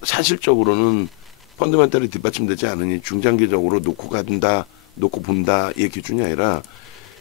사실적으로는 펀더멘탈이 뒷받침되지 않으니 중장기적으로 놓고 간다, 놓고 본다 이 기준이 아니라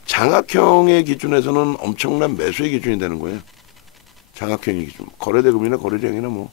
장악형의 기준에서는 엄청난 매수의 기준이 되는 거예요. 장악형의 기준. 거래대금이나 거래량이나 뭐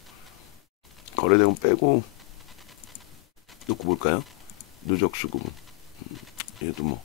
거래대금 빼고 놓고 볼까요? 누적수급은 얘도 뭐.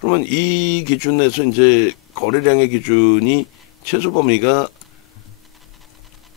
그러면 이 기준에서 이제 거래량의 기준이 최소 범위가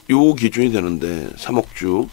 요 기준이 되는데 3억 주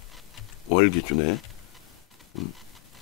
월 기준에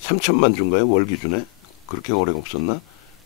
3천만 주인가요? 월 기준에? 그렇게 거래가 없었나?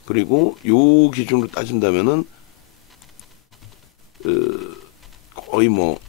그리고 요 기준으로 따진다면은 거의 뭐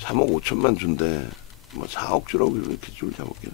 3억 5천만 주인데 뭐 4억 주라고 이렇게 줄 잡을게요.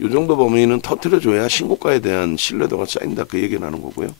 요 정도 범위는 터트려줘야 신고가에 대한 신뢰도가 쌓인다. 그 얘기 나는 거고요.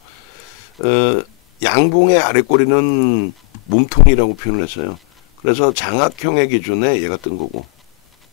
양봉의 아랫꼬리는 몸통이라고 표현을 했어요. 그래서 장악형의 기준에 얘가 뜬 거고,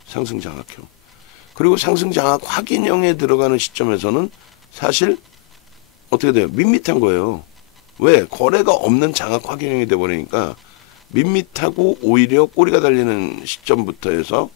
상승 장악형. 그리고 상승 장악 확인형에 들어가는 시점에서는 사실 어떻게 돼요? 밋밋한 거예요. 왜? 거래가 없는 장악 확인형이 돼버리니까 밋밋하고 오히려 꼬리가 달리는 시점부터 해서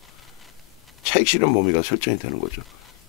차익 실현 범위가 설정이 되는 거죠.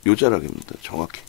요 자락입니다. 정확히.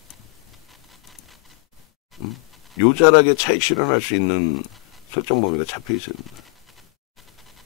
요 자락에 차익 실현할 수 있는 설정 범위가 잡혀 있어야 됩니다.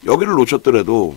여기를 놓쳤더라도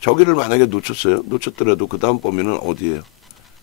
저기를 만약에 놓쳤더라도 그 다음 범위는 어디예요?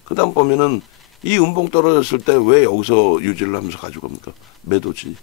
그 다음 범위는 이 음봉 떨어졌을 때 왜 여기서 유지를 하면서 가져갑니까? 매도지.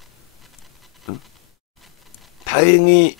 다행히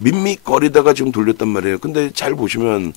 밋밋거리다가 지금 돌렸단 말이에요. 근데 잘 보시면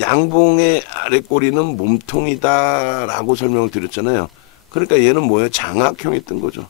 양봉의 아랫꼬리는 몸통이다라고 설명을 드렸잖아요. 그러니까 얘는 뭐예요? 장악형이 뜬 거죠.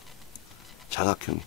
장악형이.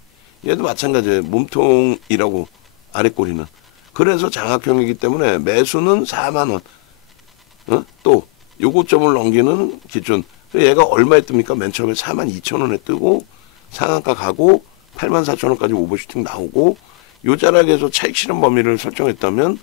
얘도 마찬가지예요. 몸통이라고 아랫꼬리는. 그래서 장악형이기 때문에 매수는 4만 원. 또 요고점을 넘기는 기준. 얘가 얼마에 뜹니까? 맨 처음에 4만 2천 원에 뜨고 상한가 가고 8만 4천 원까지 오버슈팅 나오고 요 자락에서 차익 실현 범위를 설정했다면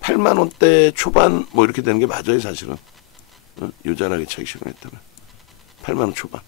8만 원대 초반 뭐 이렇게 되는 게 맞아요, 사실은. 요 자락에 차익 실현했다면 8만 원 초반.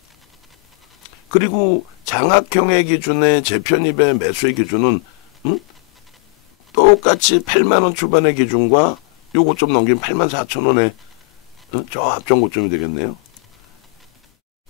그리고 장악형의 기준의 재편입의 매수의 기준은 똑같이 8만 원 초반의 기준과 요 고점 넘긴 8만 4천 원의 저 합정 고점이 되겠네요.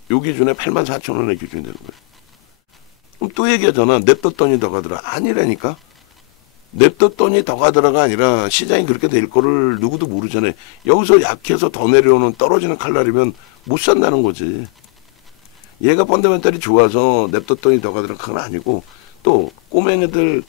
요 기준에 8만 4천 원의 기준이 되는 거예요. 그럼 또 얘기하잖아. 냅뒀더니 더 가더라. 아니라니까. 냅뒀더니 더 가더라가 아니라 시장이 그렇게 될 거를 누구도 모르잖아요. 여기서 약해서 더 내려오는 떨어지는 칼날이면 못 산다는 거지. 얘가 펀더멘탈이 좋아서 냅뒀더니 더 가더라. 그건 아니고 또 꼬맹이들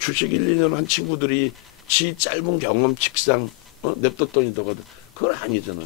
주식 1, 2년 한 친구들이 지 짧은 경험칙상 냅뒀더니 더 가더라. 그건 아니잖아.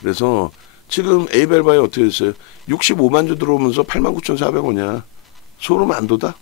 그래서 지금 에이벨바이오 어떻게 됐어요? 65만 주 들어오면서 89,400원이야. 소름 안 돋아?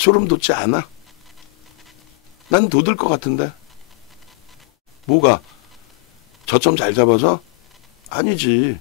소름 돋지 않아? 난 돋을 것 같은데. 뭐가? 저점 잘 잡아서? 아니지.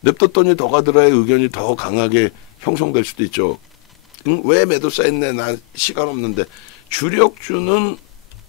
냅뒀더니 더 가더라의 의견이 더 강하게 형성될 수도 있죠. 왜 매도 쌓였네? 나 시간 없는데. 주력주는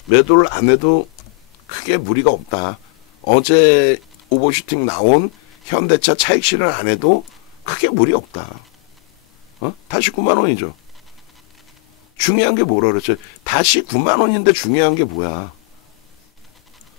매도를 안 해도 크게 무리가 없다. 어제 오버슈팅 나온 현대차 차익 실현 안 해도 크게 무리 없다. 다시 9만 원이죠. 중요한 게 뭐라 그랬어요? 다시 9만 원인데 중요한 게 뭐야?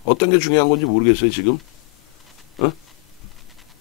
어떤 게 중요한 건지 모르겠어요, 지금.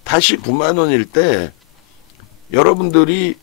다시 9만 원일 때 여러분들이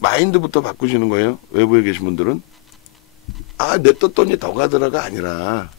마인드부터 바꾸시는 거예요. 외부에 계신 분들은. 냅뒀더니 더 가더라가 아니라,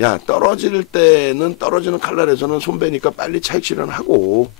야, 떨어질 때는 떨어지는 칼날에서는 손배니까 빨리 차익 실현하고,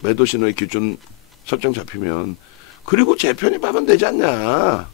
매도 신호의 기준 설정 잡히면. 그리고 재편입하면 되지 않냐.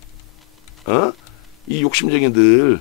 이 욕심쟁이들.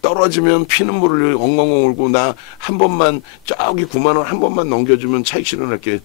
떨어지면 피는 물을 엉엉 울고 나 한 번만 저기 9만 원 한 번만 넘겨주면 차익 실현할게.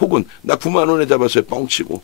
혹은 나 9만 원에 잡았어요. 뻥치고.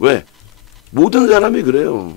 왜? 모든 사람이 그래요.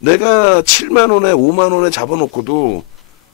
내가 7만 원에 5만 원에 잡아놓고도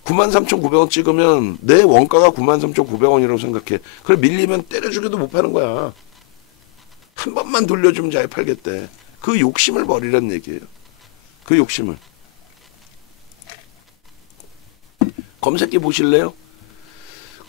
93,900원 찍으면 내 원가가 93,900원이라고 생각해. 그래 밀리면 때려주기도 못 파는 거야. 한 번만 돌려주면 잘 팔겠대. 그 욕심을 버리란 얘기예요. 그 욕심을. 검색기 보실래요?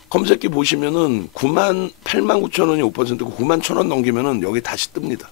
검색기 보시면은 89,000원이 5%고 91,000원 넘기면은 여기 다시 뜹니다.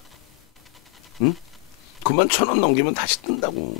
응? 91,000원 넘기면 다시 뜬다고.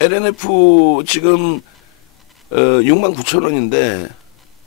LNF 지금 69,000원인데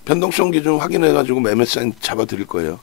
변동성 기준 확인해가지고 매매 사인 잡아드릴 거예요.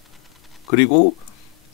그리고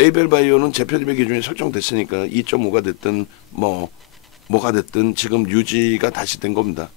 에이벨바이오는 재편입의 기준이 설정됐으니까 2.5가 됐든 뭐가 됐든 지금 유지가 다시 된 겁니다.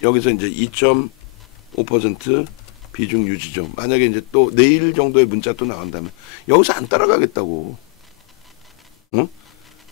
여기서 이제 2.5% 비중 유지죠. 만약에 이제 또 내일 정도의 문자 또 나온다면 여기서 안 따라가겠다고. 응?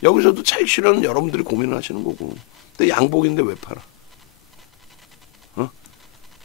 여기서도 차익 실현은 여러분들이 고민을 하시는 거고. 근데 양복인데 왜 팔아?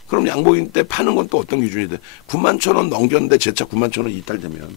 그럼 양복인 때 파는 건 또 어떤 기준이 돼? 91,000원 넘겼는데 제 차 91,000원 이탈되면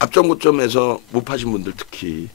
앞전 고점에서 못 파신 분들 특히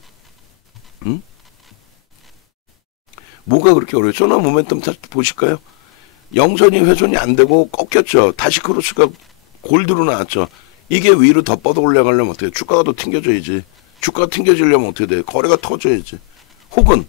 뭐가 그렇게 어려워요? 소나 모멘텀 차트 보실까요? 영선이 훼손이 안 되고 꺾였죠. 다시 크로스가 골드로 나왔죠. 이게 위로 더 뻗어 올라가려면 어떻게 돼? 주가가 더 튕겨져야지. 주가가 튕겨지려면 어떻게 돼? 거래가 터져야지. 혹은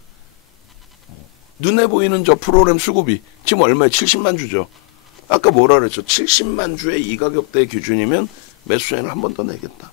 눈에 보이는 저 프로그램 수급이 지금 얼마에 70만 주죠. 아까 뭐라 그랬죠? 70만 주의 이 가격대 기준이면 매수세는 한 번 더 내겠다.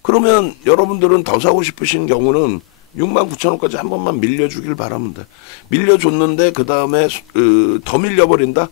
그러면 여러분들은 더 사고 싶으신 경우는 69,000원까지 한 번만 밀려주길 바랍니다. 밀려줬는데 그 다음에 더 밀려버린다?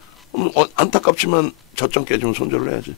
안타깝지만 저점 깨지면 손절을 해야지.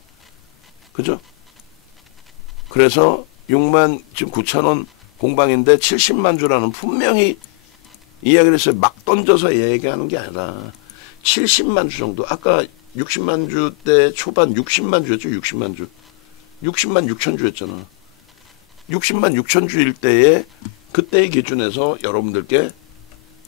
그죠? 그래서 69,000원 공방인데 70만 주라는 분명히 이야기를 했어요. 막 던져서 얘기하는 게 아니라 70만 주 정도. 아까 60만 주 때 초반 60만 주였죠. 60만 주. 60만 6천 주였잖아. 60만 6천 주일 때에 그때의 기준에서 여러분들께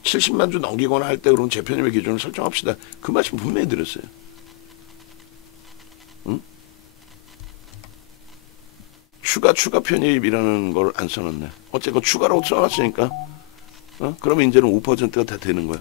70만 주 넘기거나 할 때 그러면 재편입의 기준을 설정합시다. 그 말씀 분명히 드렸어요. 응? 추가 편입이라는 걸 안 써놨네. 어쨌건 추가라고 써놨으니까. 그러면 이제는 5%가 다 되는 거야.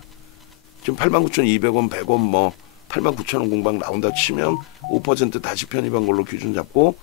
지금 89,200원, 100원 89,000원 공방 나온다 치면 5% 다시 편입한 걸로 기준 잡고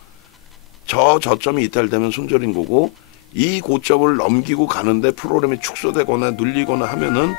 저점이 이탈되면 손절인 거고 이 고점을 넘기고 가는데 프로그램이 축소되거나 눌리거나 하면은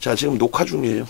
자 지금 녹화 중이에요.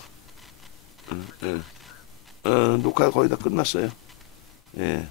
녹화 거의 다 끝났어요. 예.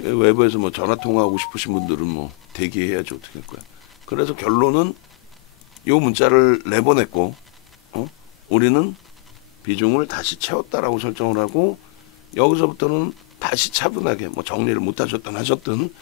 외부에서 전화 통화하고 싶으신 분들은 대기해야지 어떻게 할 거야. 그래서 결론은 요 문자를 내보냈고 우리는 비중을 다시 채웠다라고 설정을 하고 여기서부터는 다시 차분하게 정리를 못 하셨든 하셨든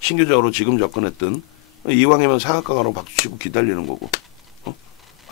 신규적으로 지금 접근했든 이왕이면 상한가로 박수치고 기다리는 거고.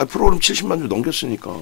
프로그램 70만 주 넘겼으니까.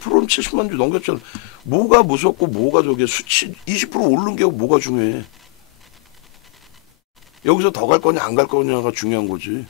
프로그램 70만 주 넘겼잖아. 뭐가 무섭고 뭐가 저게 수치 20% 오른 게 뭐가 중요해. 여기서 더 갈 거냐 안 갈 거냐가 중요한 거지.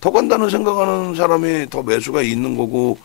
더 간다는 생각하는 사람이 더 매수가 있는 거고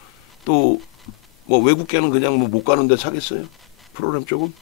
또 뭐 외국계는 그냥 뭐 못 가는데 사겠어요? 프로그램 쪽은?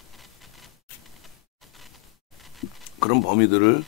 그런 범위들을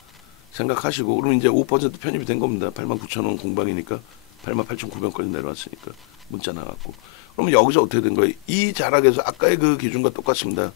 생각하시고, 그럼 이제 5% 편입이 된 겁니다. 89,000원 공방이니까 88,900원까지 내려왔으니까 문자 나갔고. 그러면 여기서 어떻게 된 거예요? 이 자락에서 아까의 그 기준과 똑같습니다.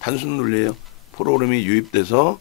단순 논리예요. 프로그램이 유입돼서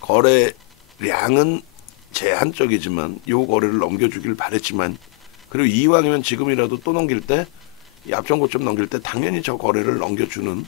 거래량은 제한적이지만 요 거래를 넘겨주길 바랬지만, 그리고 이왕이면 지금이라도 또 넘길 때, 이 앞전고점 넘길 때 당연히 저 거래를 넘겨주는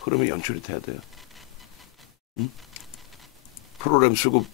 흐름이 연출이 돼야 돼요. 응? 프로그램 수급,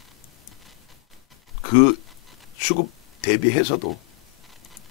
그 수급 대비해서도.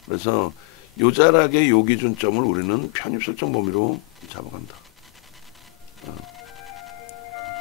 그래서 요 자락의 요 기준점을 우리는 편입 설정 범위로 잡아간다.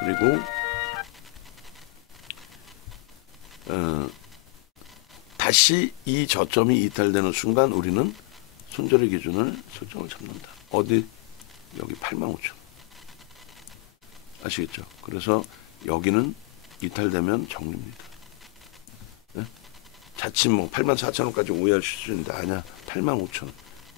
그리고 다시 이 저점이 이탈되는 순간 우리는 손절의 기준을 설정을 잡는다. 어디? 여기 85,000원. 아시겠죠? 그래서 여기는 이탈되면 정리입니다. 네? 자칫 뭐 84,000원까지 오해할 수 있는데 아니야. 85,000원.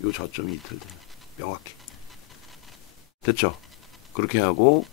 요 저점이 이탈되면 명확히. 됐죠? 그렇게 하고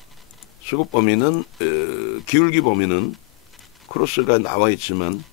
수급 범위는 기울기 범위는 크로스가 나와 있지만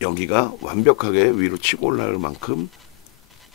여기가 완벽하게 위로 치고 올라갈 만큼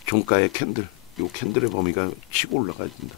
종가의 캔들, 요 캔들의 범위가 치고 올라가야 된다.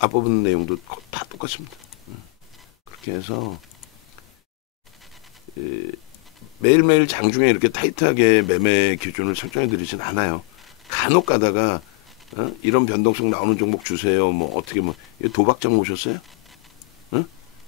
앞부분 내용도 다 똑같습니다. 그렇게 해서 매일매일 장중에 이렇게 타이트하게 매매 기준을 설정해 드리진 않아요. 간혹 가다가 이런 변동성 나오는 종목 주세요. 뭐 어떻게 뭐 도박장 오셨어요?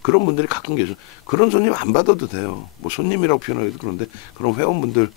그런 분들이 가끔 계셔. 그런 손님 안 받아도 돼요. 뭐 손님이라고 표현하기도 그런데 그런 회원분들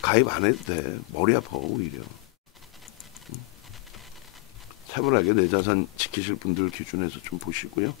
가입 안 해도 돼. 머리 아파 오히려. 차분하게 내 자산 지키실 분들 기준에서 좀 보시고요.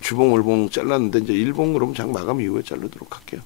주봉 월봉 잘랐는데 이제 일봉 그럼 장 마감 이후에 자르도록 할게요.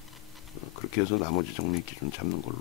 그렇게 해서 나머지 정리 기준 잡는 걸로.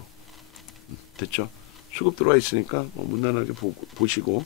됐죠? 수급 들어와 있으니까 뭐 무난하게 보시고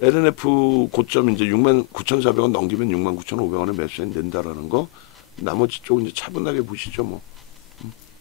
LNF 고점 이제 69,400원 넘기면 69,500원에 매수해 낸다라는 거. 나머지 쪽은 이제 차분하게 보시죠 뭐.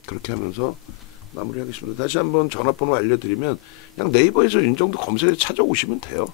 그렇게 하면서 마무리하겠습니다. 다시 한번 전화번호 알려드리면 그냥 네이버에서 윤정도 검색해서 찾아오시면 돼요.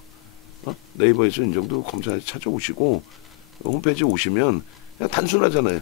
네이버에서 윤정도 검색해서 찾아오시고 홈페이지 오시면 그냥 단순하잖아요.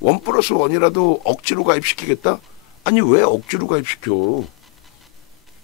1+1이라도 억지로 가입시키겠다? 아니 왜 억지로 가입시켜?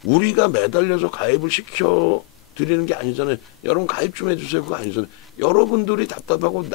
우리가 매달려서 가입을 시켜 드리는 게 아니잖아요. 여러분 가입 좀 해주세요. 그거 아니잖아요. 여러분들이 답답하고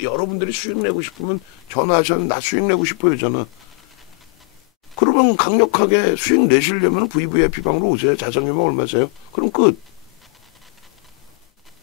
여러분들이 수익 내고 싶으면 전화하셔서 나 수익 내고 싶어요잖아. 그러면 강력하게 수익 내시려면 VVIP 방으로 오세요. 자산규모 얼마세요? 그럼 끝.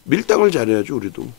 밀당을 잘해야죠 우리도.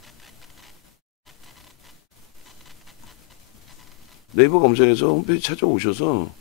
네이버 검색해서 홈페이지 찾아오셔서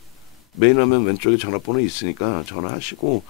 메인화면 왼쪽에 전화번호 있으니까 전화하시고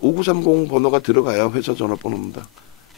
5930 번호가 들어가야 회사 전화번호입니다.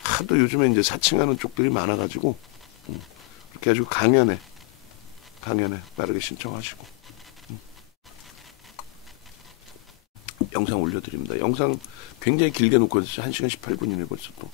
하도 요즘에 이제 사칭하는 쪽들이 많아가지고 그렇게 아주 강연에 빠르게 신청하시고 영상 올려드립니다. 영상 굉장히 길게 놓고 1시간 18분이네 벌써 또.